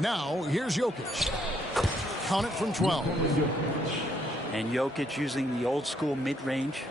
Now, here's Jokic. Count it from 12. And Jokic using the old school mid-range.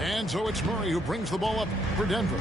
And so it's Murray who brings the ball up for Denver.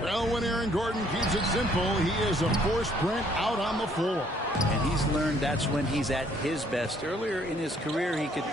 Well, when Aaron Gordon keeps it simple, he is a force sprint out on the floor. And he's learned that's when he's at his best. Earlier in his career, he could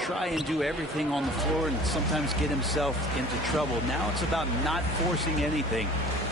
try and do everything on the floor and sometimes get himself into trouble. Now it's about not forcing anything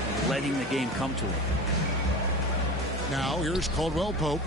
and letting the game come to him. Now here's Caldwell Pope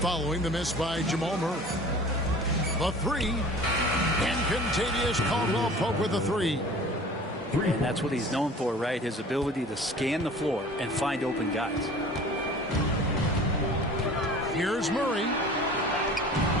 following the miss by Jamal Murray. The three. Incontaneous Caldwell Pope with the three. And that's what he's known for, right? His ability to scan the floor and find open guys. Here's Murray.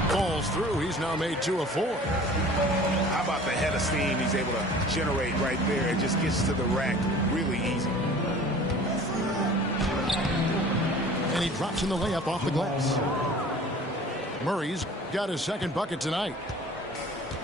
Falls through. He's now made 2 of 4. How about the head of steam he's able to generate right there? It just gets to the rack really easy. And he drops in the layup off the glass. Murray's got his second bucket tonight.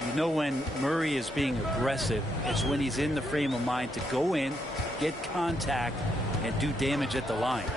You know when Murray is being aggressive, it's when he's in the frame of mind to go in, get contact, and do damage at the line.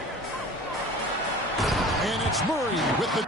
And it's Murray with the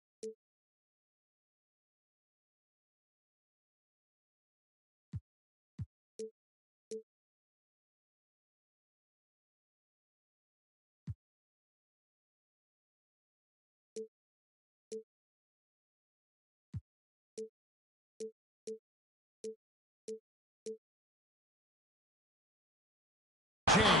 jam.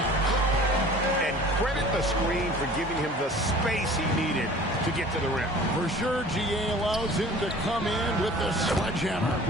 And credit the screen for giving him the space he needed to get to the rim. For sure, GA allows him to come in with the sledgehammer.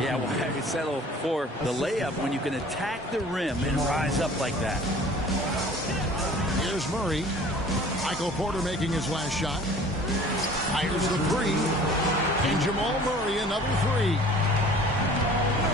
Yeah, well, I settle for the layup when you can attack the rim and rise up like that. Here's Murray. Michael Porter making his last shot. Fires the three. And Jamal Murray another three.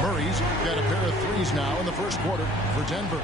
Murray's got a pair of threes now in the first quarter for Denver.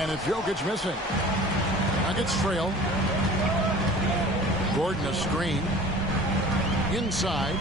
And it's Jokic missing. Nuggets trail. Gordon a screen. Inside.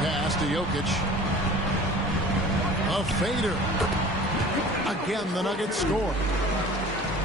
Pass to Jokic. A fader. Again, the Nuggets score.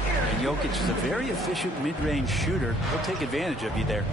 And Jokic is a very efficient mid-range shooter. He'll take advantage of you there.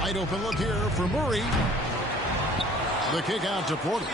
Wide open look here for Murray. The kick out to Porter.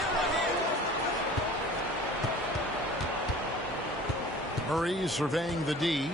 Murray surveying the D.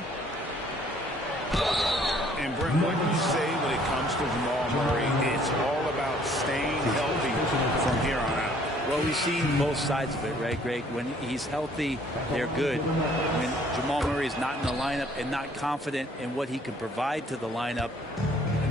And Brent, what do you say when it comes to Jamal Murray? It's all about staying healthy from here on out. Well, we've seen both sides of it, right, Greg? When he's healthy, they're good. When Jamal Murray is not in the lineup and not confident in what he can provide to the lineup,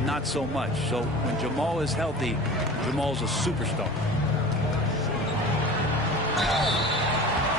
not so much. So when Jamal is healthy, Jamal's a superstar.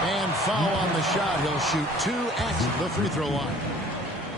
And foul on the shot. He'll shoot 2 at the free throw line.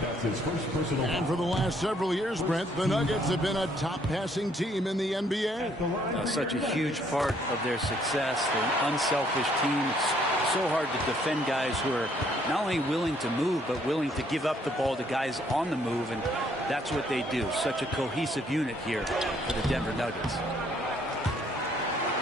That's his first personal. And for the last several years, Brent, the Nuggets have been a top passing team in the NBA. Such a huge part of their success. They're an unselfish team. It's so hard to defend guys who are not only willing to move, but willing to give up the ball to guys on the move, and that's what they do. Such a cohesive unit here for the Denver Nuggets.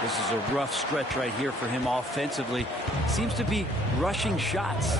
This is a rough stretch right here for him offensively. Seems to be rushing shots.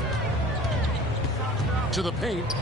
To the paint.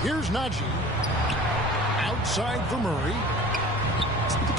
Here's Najee. Outside for Murray.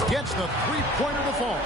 Gets the three-pointer to fall.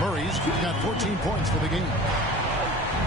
Murray's got 14 points for the game.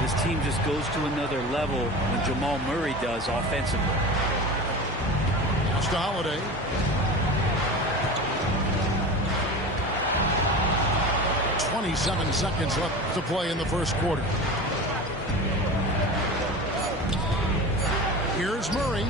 This team just goes to another level when Jamal Murray does offensively. Pass to Holiday. .27 seconds left to play in the first quarter. Here's Murray.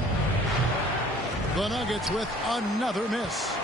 The Nuggets with another miss.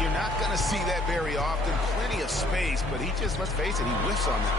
You're not going to see that very often. Plenty of space, but he just, let's face it, he whiffs on that.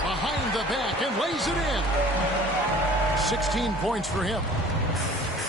Behind the back and lays it in. 16 points for him.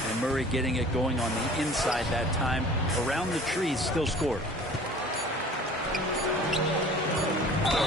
And Murray getting it going on the inside that time. Around the trees, still scored.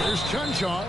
Here's Chunchar.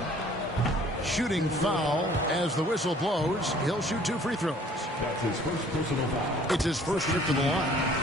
Shooting foul as the whistle blows. He'll shoot 2 free throws. That's his first personal foul. It's his first trip to the line.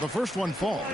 The first one falls.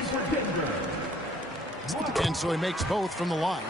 And so he makes both from the line.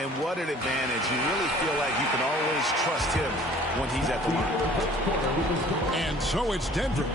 And what an advantage. You really feel like you can always trust him when he's at the line. And so it's Denver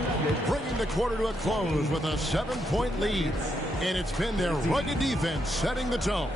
bringing the quarter to a close with a 7-point lead. And it's been their rugged defense setting the tone.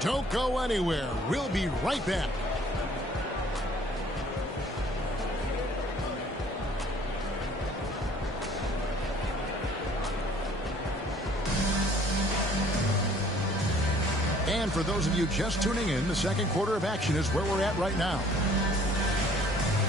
Don't go anywhere. We'll be right back. And for those of you just tuning in, the second quarter of action is where we're at right now.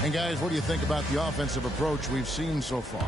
And guys, what do you think about the offensive approach we've seen so far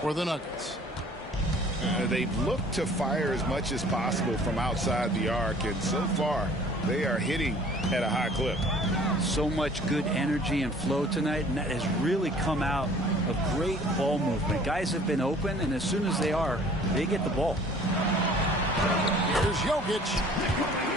for the Nuggets? They've looked to fire as much as possible from outside the arc, and so far they are hitting at a high clip. So much good energy and flow tonight, and that has really come out of great ball movement. Guys have been open, and as soon as they get the ball. Here's Jokic,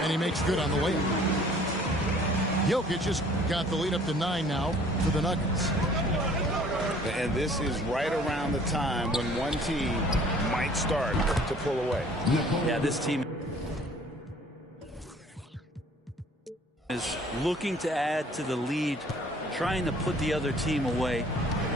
and he makes good on the layup. Jokic has got the lead up to 9 now for the Nuggets. And this is right around the time when one team might start to pull away. Yeah, this team is looking to add to the lead, trying to put the other team away,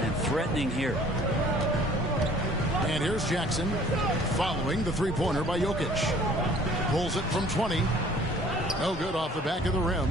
and threatening here. And here's Jackson following the three-pointer by Jokic. Pulls it from 20. No good off the back of the rim.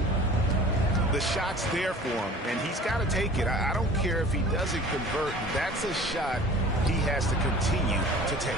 The shot's there for him, and he's got to take it. I don't care if he doesn't convert. That's a shot he has to continue to take.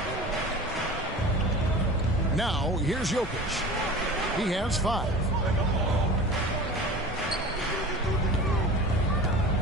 Now, here's Jokic. He has 5.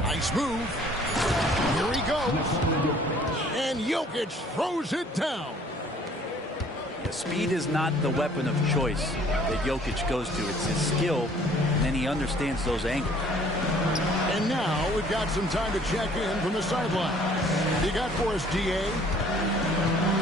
Nice move. Here he goes. And Jokic throws it down. Speed is not the weapon of choice that Jokic goes to. It's his skill, and then he understands those angles. And now we've got some time to check in from the sideline. You got for us, D.A.?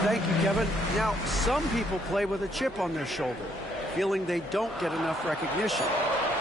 Thank you, Kevin. Now, some people play with a chip on their shoulder, feeling they don't get enough recognition.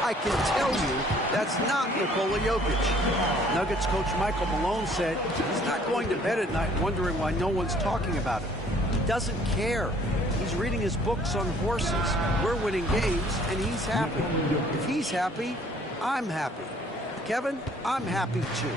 I can tell you that's not Nikola Jokic. Nuggets coach Michael Malone said he's not going to bed at night wondering why no one's talking about him. He doesn't care. He's reading his books on horses. We're winning games, and he's happy. If he's happy, I'm happy. Kevin, I'm happy too.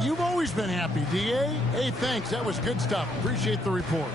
You've always been happy, D.A. Hey, thanks. That was good stuff. Appreciate the report.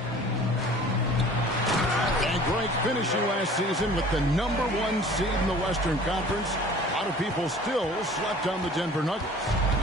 And Greg finishing last season with the #1 seed in the Western Conference. A lot of people still slept on the Denver Nuggets.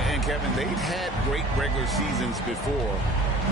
And Kevin, they've had great regular seasons before,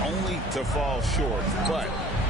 only to fall short. But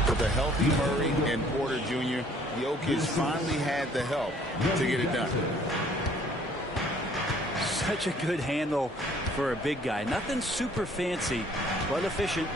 with a healthy Murray and Porter Jr., Jokic finally had the help to get it done. Such a good handle for a big guy. Nothing super fancy, but efficient.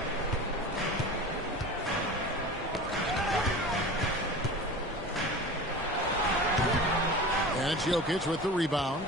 And it's Jokic with the rebound.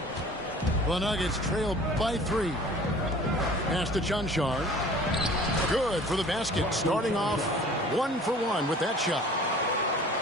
The Nuggets trail by 3. Pass to Chunchar. Good for the basket. Starting off 1 for 1 with that shot.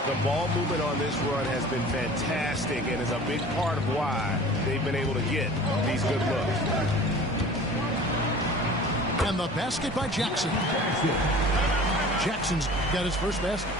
The ball movement on this run has been fantastic and is a big part of why they've been able to get these good looks. And the basket by Jackson. Jackson's got his first basket.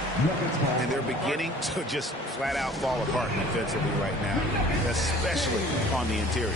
And they're beginning to just flat out fall apart defensively right now, especially on the interior.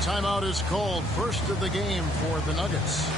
Timeout is called. First of the game for the Nuggets.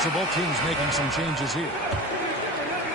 So both teams making some changes here.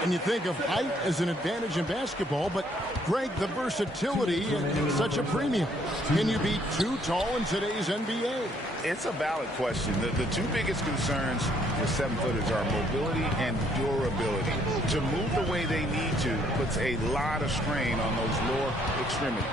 And you think of height as an advantage in basketball, but Greg, the versatility and such a premium. Can you be too tall in today's NBA? It's a valid question. The two biggest concerns for 7-footers are mobility and durability. To move the way they need to puts a lot of strain on those lower extremities.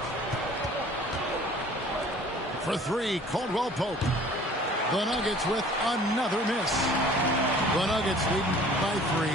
For 3, Caldwell Pope. The Nuggets with another miss. The Nuggets leading by 3.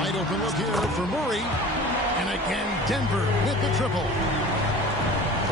Wide open look here for Murray. And again, Denver with the triple.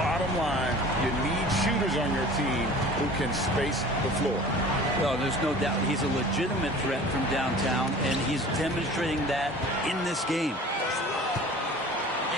Bottom line, you need shooters on your team who can space the floor. Well, there's no doubt he's a legitimate threat from downtown, and he's demonstrating that in this game.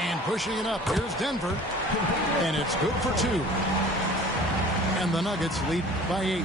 And pushing it up, here's Denver. And it's good for 2. And the Nuggets lead by 8.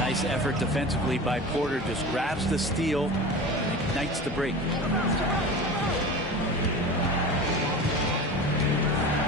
Nice effort defensively by Porter. Just grabs the steal and ignites the break.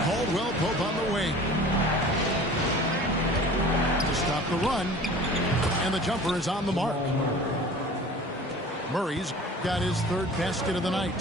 Caldwell Pope on the wing. To stop the run. And the jumper is on the mark. Murray's got his 3rd basket of the night.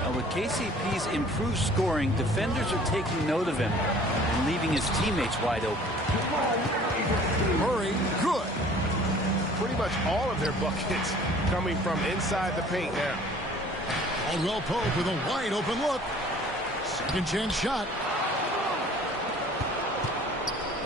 Now with KCP's improved scoring, defenders are taking note of him and leaving his teammates wide open. Murray, good. Pretty much all of their buckets coming from inside the paint now. Caldwell Pope with a wide open look. Second chance shot.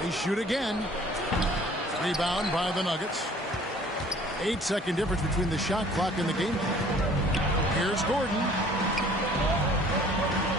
They shoot again. Rebound by the Nuggets. 8-second difference between the shot clock and the game clock. Here's Gordon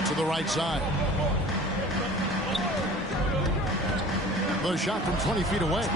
to the right side. The shot from 20 feet away.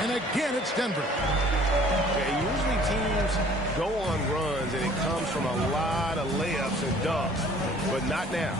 And again, it's Denver. And usually teams go on runs, and it comes from a lot of layups and dunks, but not now.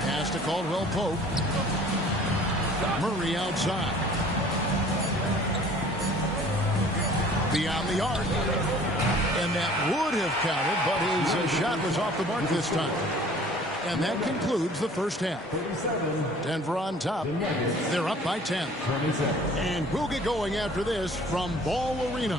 Pass to Caldwell Pope. Murray outside. Beyond the arc. And that would have counted, but his shot was off the mark this time. And that concludes the first half. Denver on top. They're up by 10. And we'll get going after this from Ball Arena.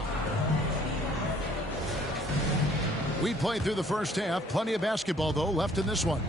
We played through the first half. Plenty of basketball, though, left in this one.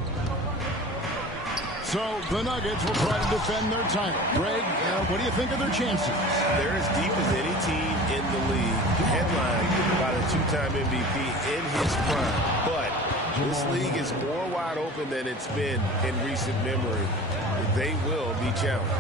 So the Nuggets will try to defend their title. Greg, what do you think of their chances? They're as deep as any team in the league, headlined by the two-time MVP in his prime. But this league is more wide open than it's been in recent memory. They will be challenged.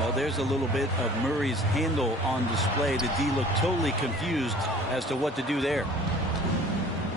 Well, there's a little bit of Murray's handle on display. The D looked totally confused as to what to do there.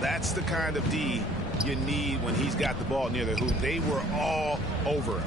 That's the kind of D you need when he's got the ball near the hoop. They were all over it.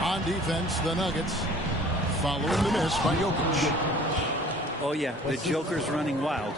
On defense, the Nuggets following the miss by Jokic. Oh, yeah, the Joker's running wild.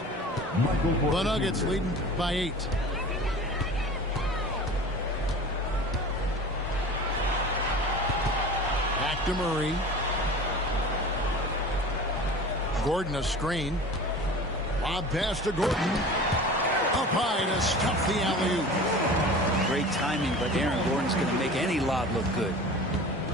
The Nuggets leading by 8. Back to Murray. Gordon a screen. Lob pass to Gordon. Up high to stuff the alley-oop. Great timing, but Aaron Gordon's going to make any lob look good.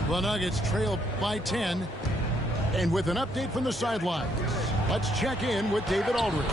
The Nuggets trail by 10. And with an update from the sidelines, let's check in with David Aldridge.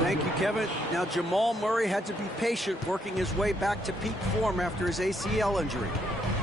Thank you, Kevin. Now, Jamal Murray had to be patient working his way back to peak form after his ACL injury.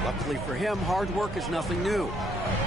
Luckily for him, hard work is nothing new.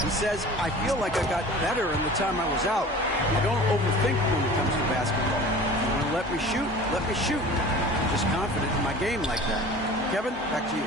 He says, I feel like I got better in the time I was out. I don't overthink when it comes to basketball. If you want to let me shoot, let me shoot. I'm just confident in my game like that. Kevin, back to you.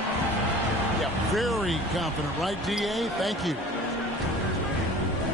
Yeah, very confident, right, D.A.? Thank you.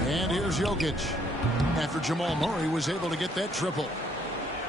And here's Jokic. After Jamal Murray was able to get that triple.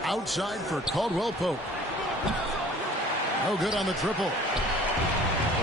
Outside for Caldwell Pope. No good on the triple.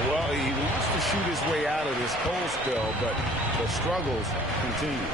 Well, he wants to shoot his way out of this cold spell, but the struggles continue.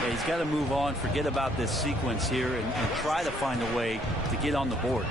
Yeah, he's got to move on, forget about this sequence here, and try to find a way to get on the board.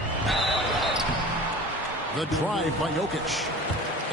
The drive by Jokic.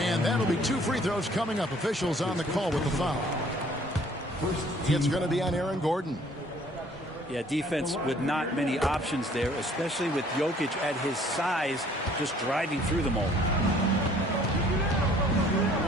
And that'll be 2 free throws coming up. Officials on the call with the foul. It's going to be on Aaron Gordon. Yeah, defense with not many options there, especially with Jokic at his size, just driving through them all.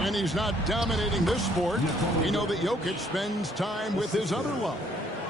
When he's not dominating this sport, we know that Jokic spends time with his other love.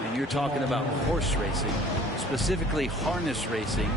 And you're talking about horse racing, specifically harness racing.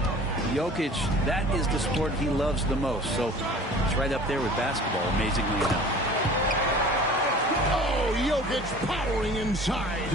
Jokic, that is the sport he loves the most. So it's right up there with basketball, amazingly enough. Oh, Jokic powering inside.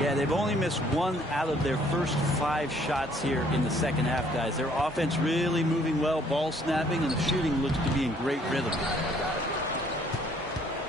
Yeah, they've only missed 1 out of their first 5 shots here in the second half, guys. Their offense really moving well, ball snapping, and the shooting looks to be in great rhythm.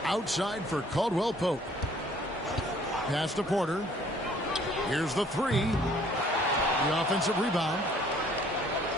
Outside for Caldwell Pope. Pass to Porter. Here's the 3. The offensive rebound.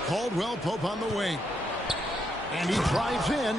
Caldwell Pope on the wing. And he drives in.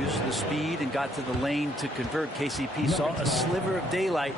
Used the speed and got to the lane to convert. KCP saw a sliver of daylight,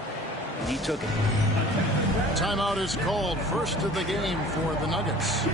and he took it. Timeout is called. First of the game for the Nuggets.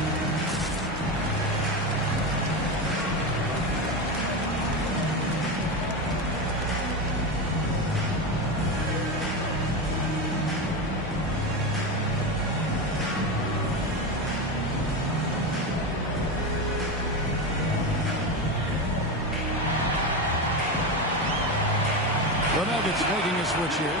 The Nuggets making a switch here.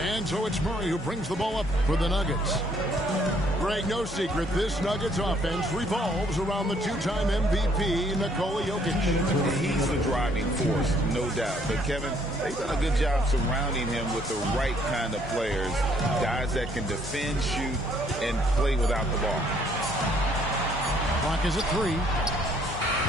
And so it's Murray who brings the ball up for the Nuggets. Greg, no secret, this Nuggets offense revolves around the two-time MVP, Nikola Jokic. He's the driving force, no doubt. But, Kevin, they've done a good job surrounding him with the right kind of players, guys that can defend, shoot, and play without the ball. Clock is at 3.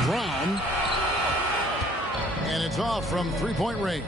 Brown. And it's off from three-point range.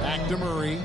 Back to Murray.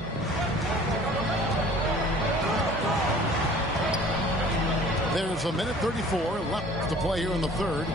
There's a minute 34 left to play here in the third.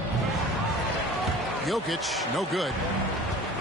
Jokic, no good.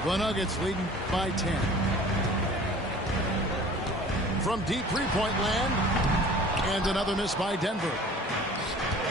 The Nuggets leading by 10. From deep three-point land. And another miss by Denver.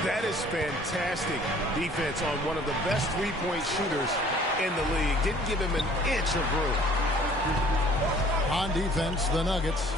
That is fantastic defense on one of the best three-point shooters in the league. Didn't give him an inch of room. On defense, the Nuggets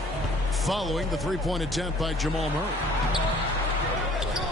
following the three-point attempt by Jamal Murray.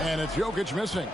And it's Jokic missing.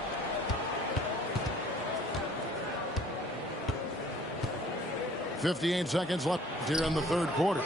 .58 seconds left here in the third quarter.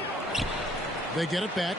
They get it back.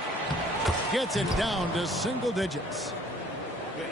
Gets it down to single digits.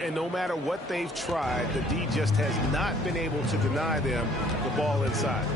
And no matter what they've tried, the D just has not been able to deny them the ball inside.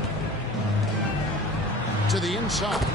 To the inside.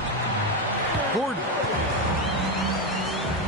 Gordon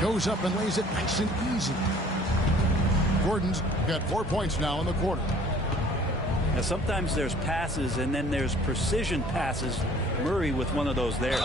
goes up and lays it nice and easy. Gordon's got 4 points now in the quarter. Now sometimes there's passes and then there's precision passes. Murray with one of those there.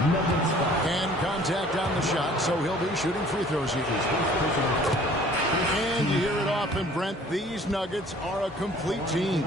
And contact on the shot, so he'll be shooting free throws here. And you hear it often, Brent, these Nuggets are a complete team.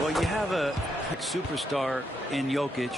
Well, you have a superstar in Jokic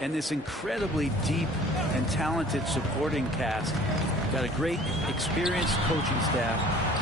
and this incredibly deep and talented supporting cast. Got a great experienced coaching staff.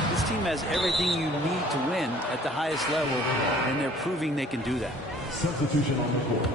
This team has everything you need to win at the highest level, and they're proving they can do that. Substitution on the court.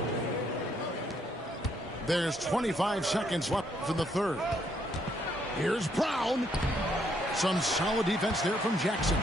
There's 25 seconds left in the third. Here's Brown. Some solid defense there from Jackson.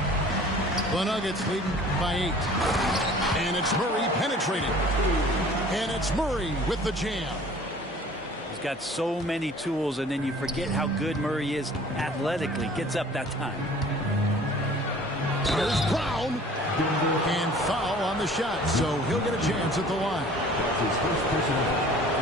The Nuggets leading by 8. And it's Murray penetrating. And it's Murray with the jam. He's got so many tools, and then you forget how good Murray is athletically. Gets up that time. Here's Brown. And foul on the shot, so he'll get a chance at the line.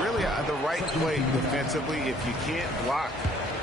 Really, the right play defensively. If you can't block,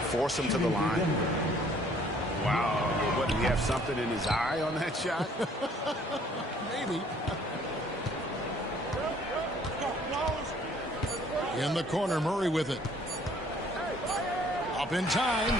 force him to the line. Wow. What, did he have something in his eye on that shot? Maybe. In the corner, Murray with it. Up in time.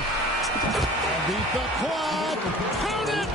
Beat the clock. Count it.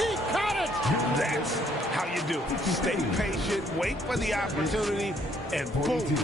He caught it. That's how you do it. Stay patient, wait for the opportunity, and boom.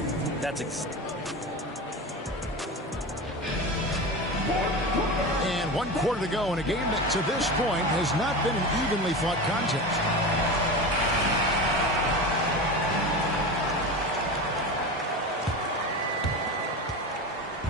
And 1 quarter to go in a game that to this point has not been an evenly fought contest.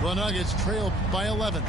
The Nuggets trail by 11.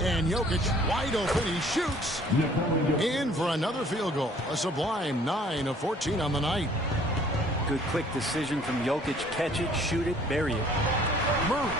And Jokic wide open. He shoots. In for another field goal. A sublime 9 of 14 on the night. Good quick decision from Jokic. Catch it, shoot it, bury it. Murray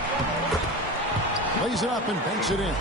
lays it up and banks it in.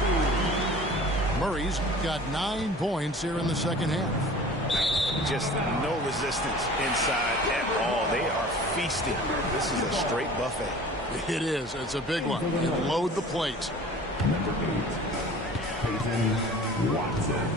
Murray's got 9 points here in the second half. Just no resistance inside at all. They are feasting. This is a straight buffet. It is. It's a big one. And load the plate. Number 8, Peyton Watson.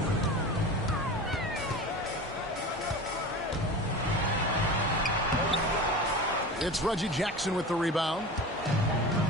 It's Reggie Jackson with the rebound.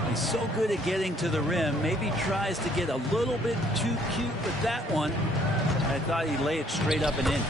He's so good at getting to the rim. Maybe tries to get a little bit too cute with that one. I thought he'd lay it straight up and in.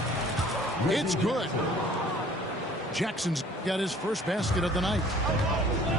It's good. Jackson's got his first basket of the night.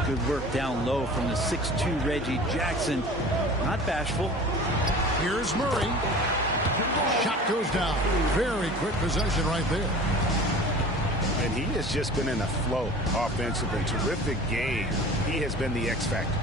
Good work down low from the 6'2 Reggie Jackson. Not bashful. Here's Murray. Shot goes down. Very quick possession right there. And he has just been in a flow offensively. Terrific game. He has been the X factor.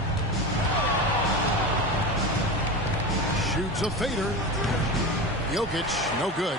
Shoots a fader. Jokic, no good.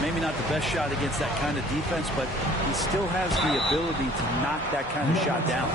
Maybe not the best shot against that kind of defense, but he still has the ability to knock that kind of shot down.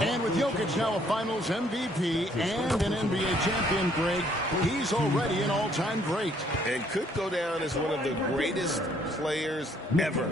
And with Jokic now a Finals MVP and an NBA champion, Greg, he's already an all-time great. And could go down as one of the greatest players ever.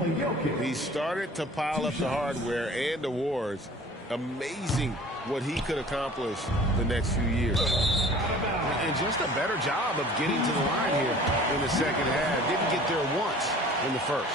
He started to pile up the hardware and awards. Amazing what he could accomplish the next few years. And just a better job of getting to the line here in the second half. Didn't get there once in the first.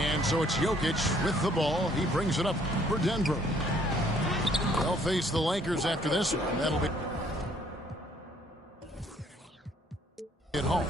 And so it's Jokic with the ball. He brings it up for Denver. They'll face the Lakers after this one. That'll be at home.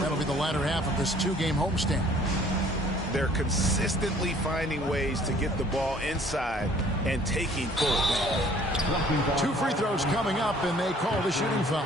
That'll be the latter half of this two-game homestand. They're consistently finding ways to get the ball inside and taking full advantage. 2 free throws coming up, and they call the shooting foul.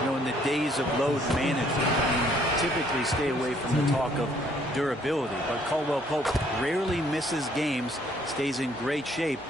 You know, in the days of load management, we typically stay away from the talk of durability, but Caldwell Pope rarely misses games, stays in great shape.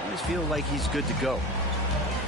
I always feel like he's good to go.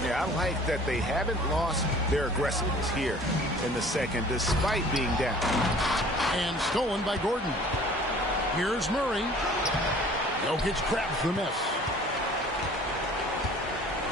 Yeah, I like that they haven't lost their aggressiveness here in the second, despite being down. And stolen by Gordon. Here's Murray. Jokic grabs the miss.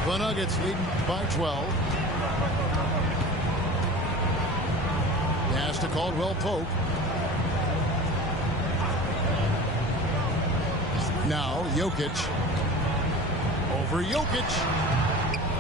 The Nuggets leading by 12. Pass to Caldwell Pope. Now Jokic. Over Jokic.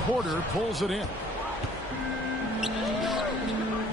Porter pulls it in.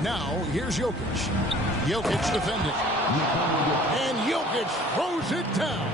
Now here's Jokic. Jokic defended. And Jokic throws it down.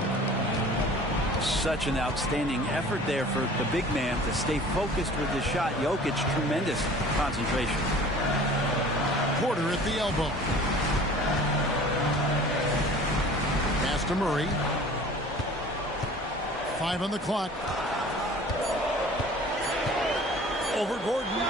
Such an outstanding effort there for the big man to stay focused with his shot. Jokic, tremendous concentration. Porter at the elbow. Pass to Murray. 5 on the clock. Over Gordon.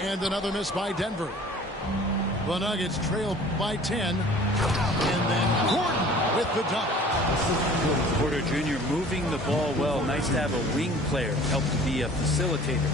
And another miss by Denver. The Nuggets trail by 10. And then Gordon with the dunk. Porter Jr. moving the ball well. Nice to have a wing player help to be a facilitator.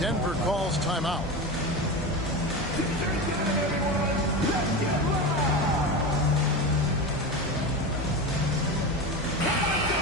Denver calls timeout.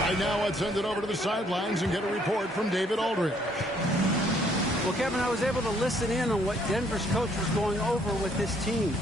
Right now, let's send it over to the sidelines and get a report from David Aldridge. Well, Kevin, I was able to listen in on what Denver's coach was going over with his team.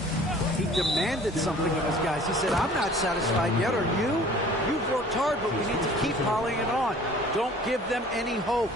He demanded something of his guys. He said, I'm not satisfied yet. Are you? You've worked hard, but we need to keep piling it on. Don't give them any hope,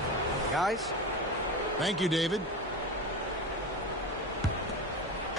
guys. Thank you, David.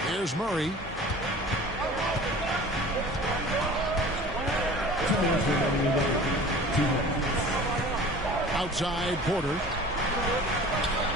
Here's Murray. Outside, Porter.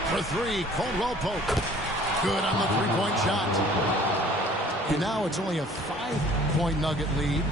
For 3, Caldwell Pope. Good on the three-point shot. And now it's only a 5-point Nugget lead.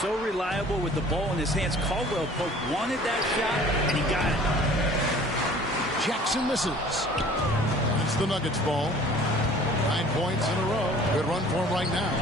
So reliable with the ball in his hands. Caldwell Pope wanted that shot, and he got it. Jackson misses. And it's the Nuggets ball. 9 points in a row. Good run for him right now.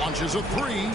Launches a 3.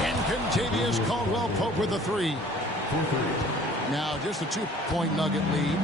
And Kentavious Caldwell Pope with a 3. Now just a 2-point Nugget lead.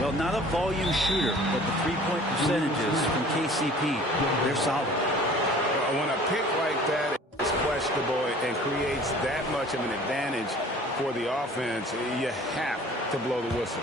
Well, not a volume shooter, but the three-point percentages from KCP, they're solid. When a pick like that is questionable and creates that much of an advantage for the offense, you have to blow the whistle.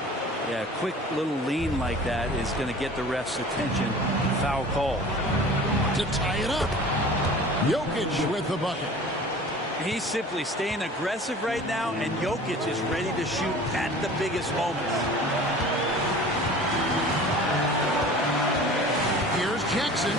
Yeah, a quick little lean like that is going to get the ref's attention. Foul call. To tie it up. Jokic with the bucket. He's simply staying aggressive right now, and Jokic is ready to shoot at the biggest moments. Here's Jackson.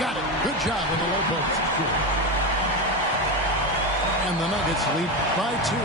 Got it. Good job in the low post. And the Nuggets lead by 2.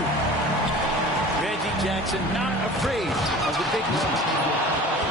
Reggie Jackson not afraid of the big moment.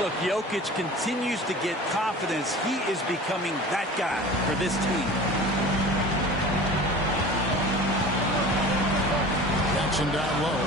Look, Jokic continues to get confidence. He is becoming that guy for this team. Jackson down low.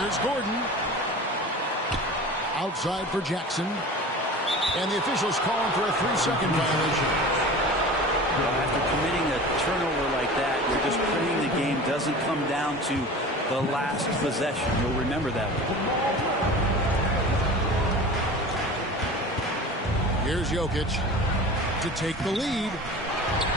Here's Gordon. Outside for Jackson. And the officials calling for a 3-second violation. Well, after committing a turnover like that, you're just praying the game doesn't come down to the last possession. You'll remember that one. Here's Jokic to take the lead.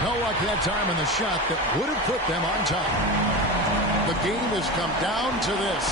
No luck that time in the shot that would have put them on top. The game has come down to this.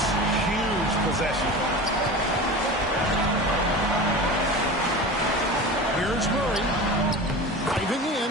Huge possession. Here's Murray. Diving in.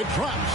It drops.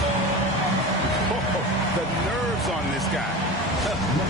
Oh, the nerves on this guy.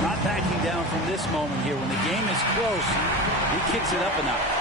Not backing down from this moment here. When the game is close, he kicks it up a notch.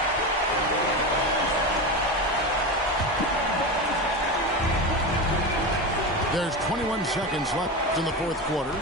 There's 21 seconds left in the fourth quarter.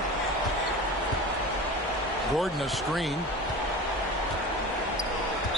Gordon a screen.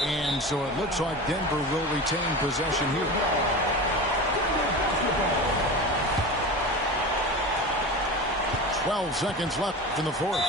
And so it looks like Denver will retain possession here. .12 seconds left in the fourth.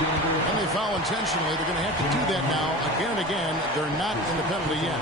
And they foul intentionally. They're going to have to do that now again and again. They're not in the penalty yet.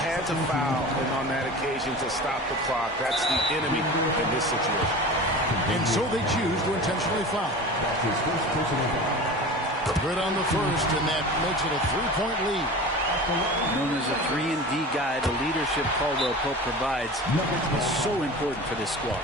Had to foul, and on that occasion to stop the clock. That's the enemy in this situation. And so they choose to intentionally foul. Good on the first, and that makes it a 3-point lead. Known as a 3-and-D guy, the leadership Caldwell Pope provides is so important for this squad.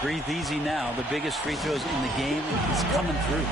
Breathe easy now. The biggest free throws in the game is coming through.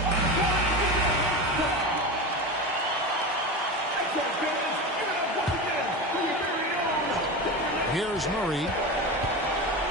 Here's Murray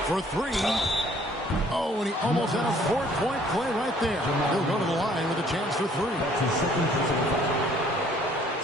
for three. Oh, and he almost had a 4-point play right there. He'll go to the line with a chance for three.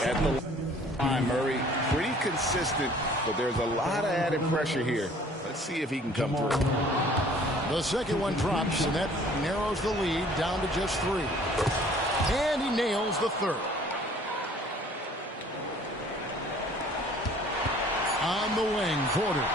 At the line, Murray, pretty consistent, but there's a lot of added pressure here. Let's see if he can come through. The second one drops, and that narrows the lead down to just three. And he nails the third. On the wing, Porter.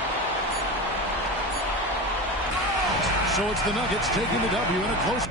So it's the Nuggets taking the W in a close.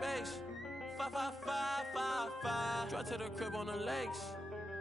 Base, 5-5-5-5-5. Draw to the crib on the lakes.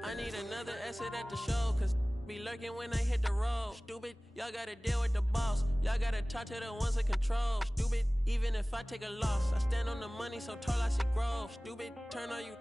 I need another exit at the show, cause be lurking when I hit the road. Stupid, y'all gotta deal with the boss. Y'all gotta talk to the ones in control. Stupid, even if I take a loss, I stand on the money so tall I see growth. Stupid, turn on you.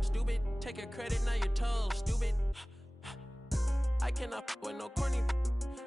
Stupid, take your credit, now you're told. Stupid, I cannot f with no corny.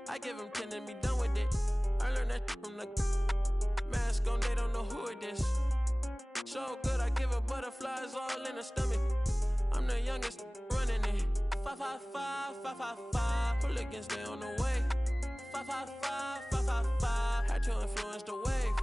I give them 10 and be done with it. I learned that from the mask on, they don't know who it is. So good, I give her butterflies all in her stomach. I'm the youngest running it. 5-5-5-5-5-5. Hooligans, they on the way. 5-5-5-5-5-5. Had to influence the wave.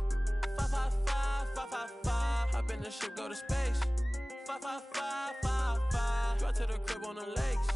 5-5-5-5-5-5. Hop in the ship, go to space. 5-5-5-5-5. Drive to the crib on the lakes.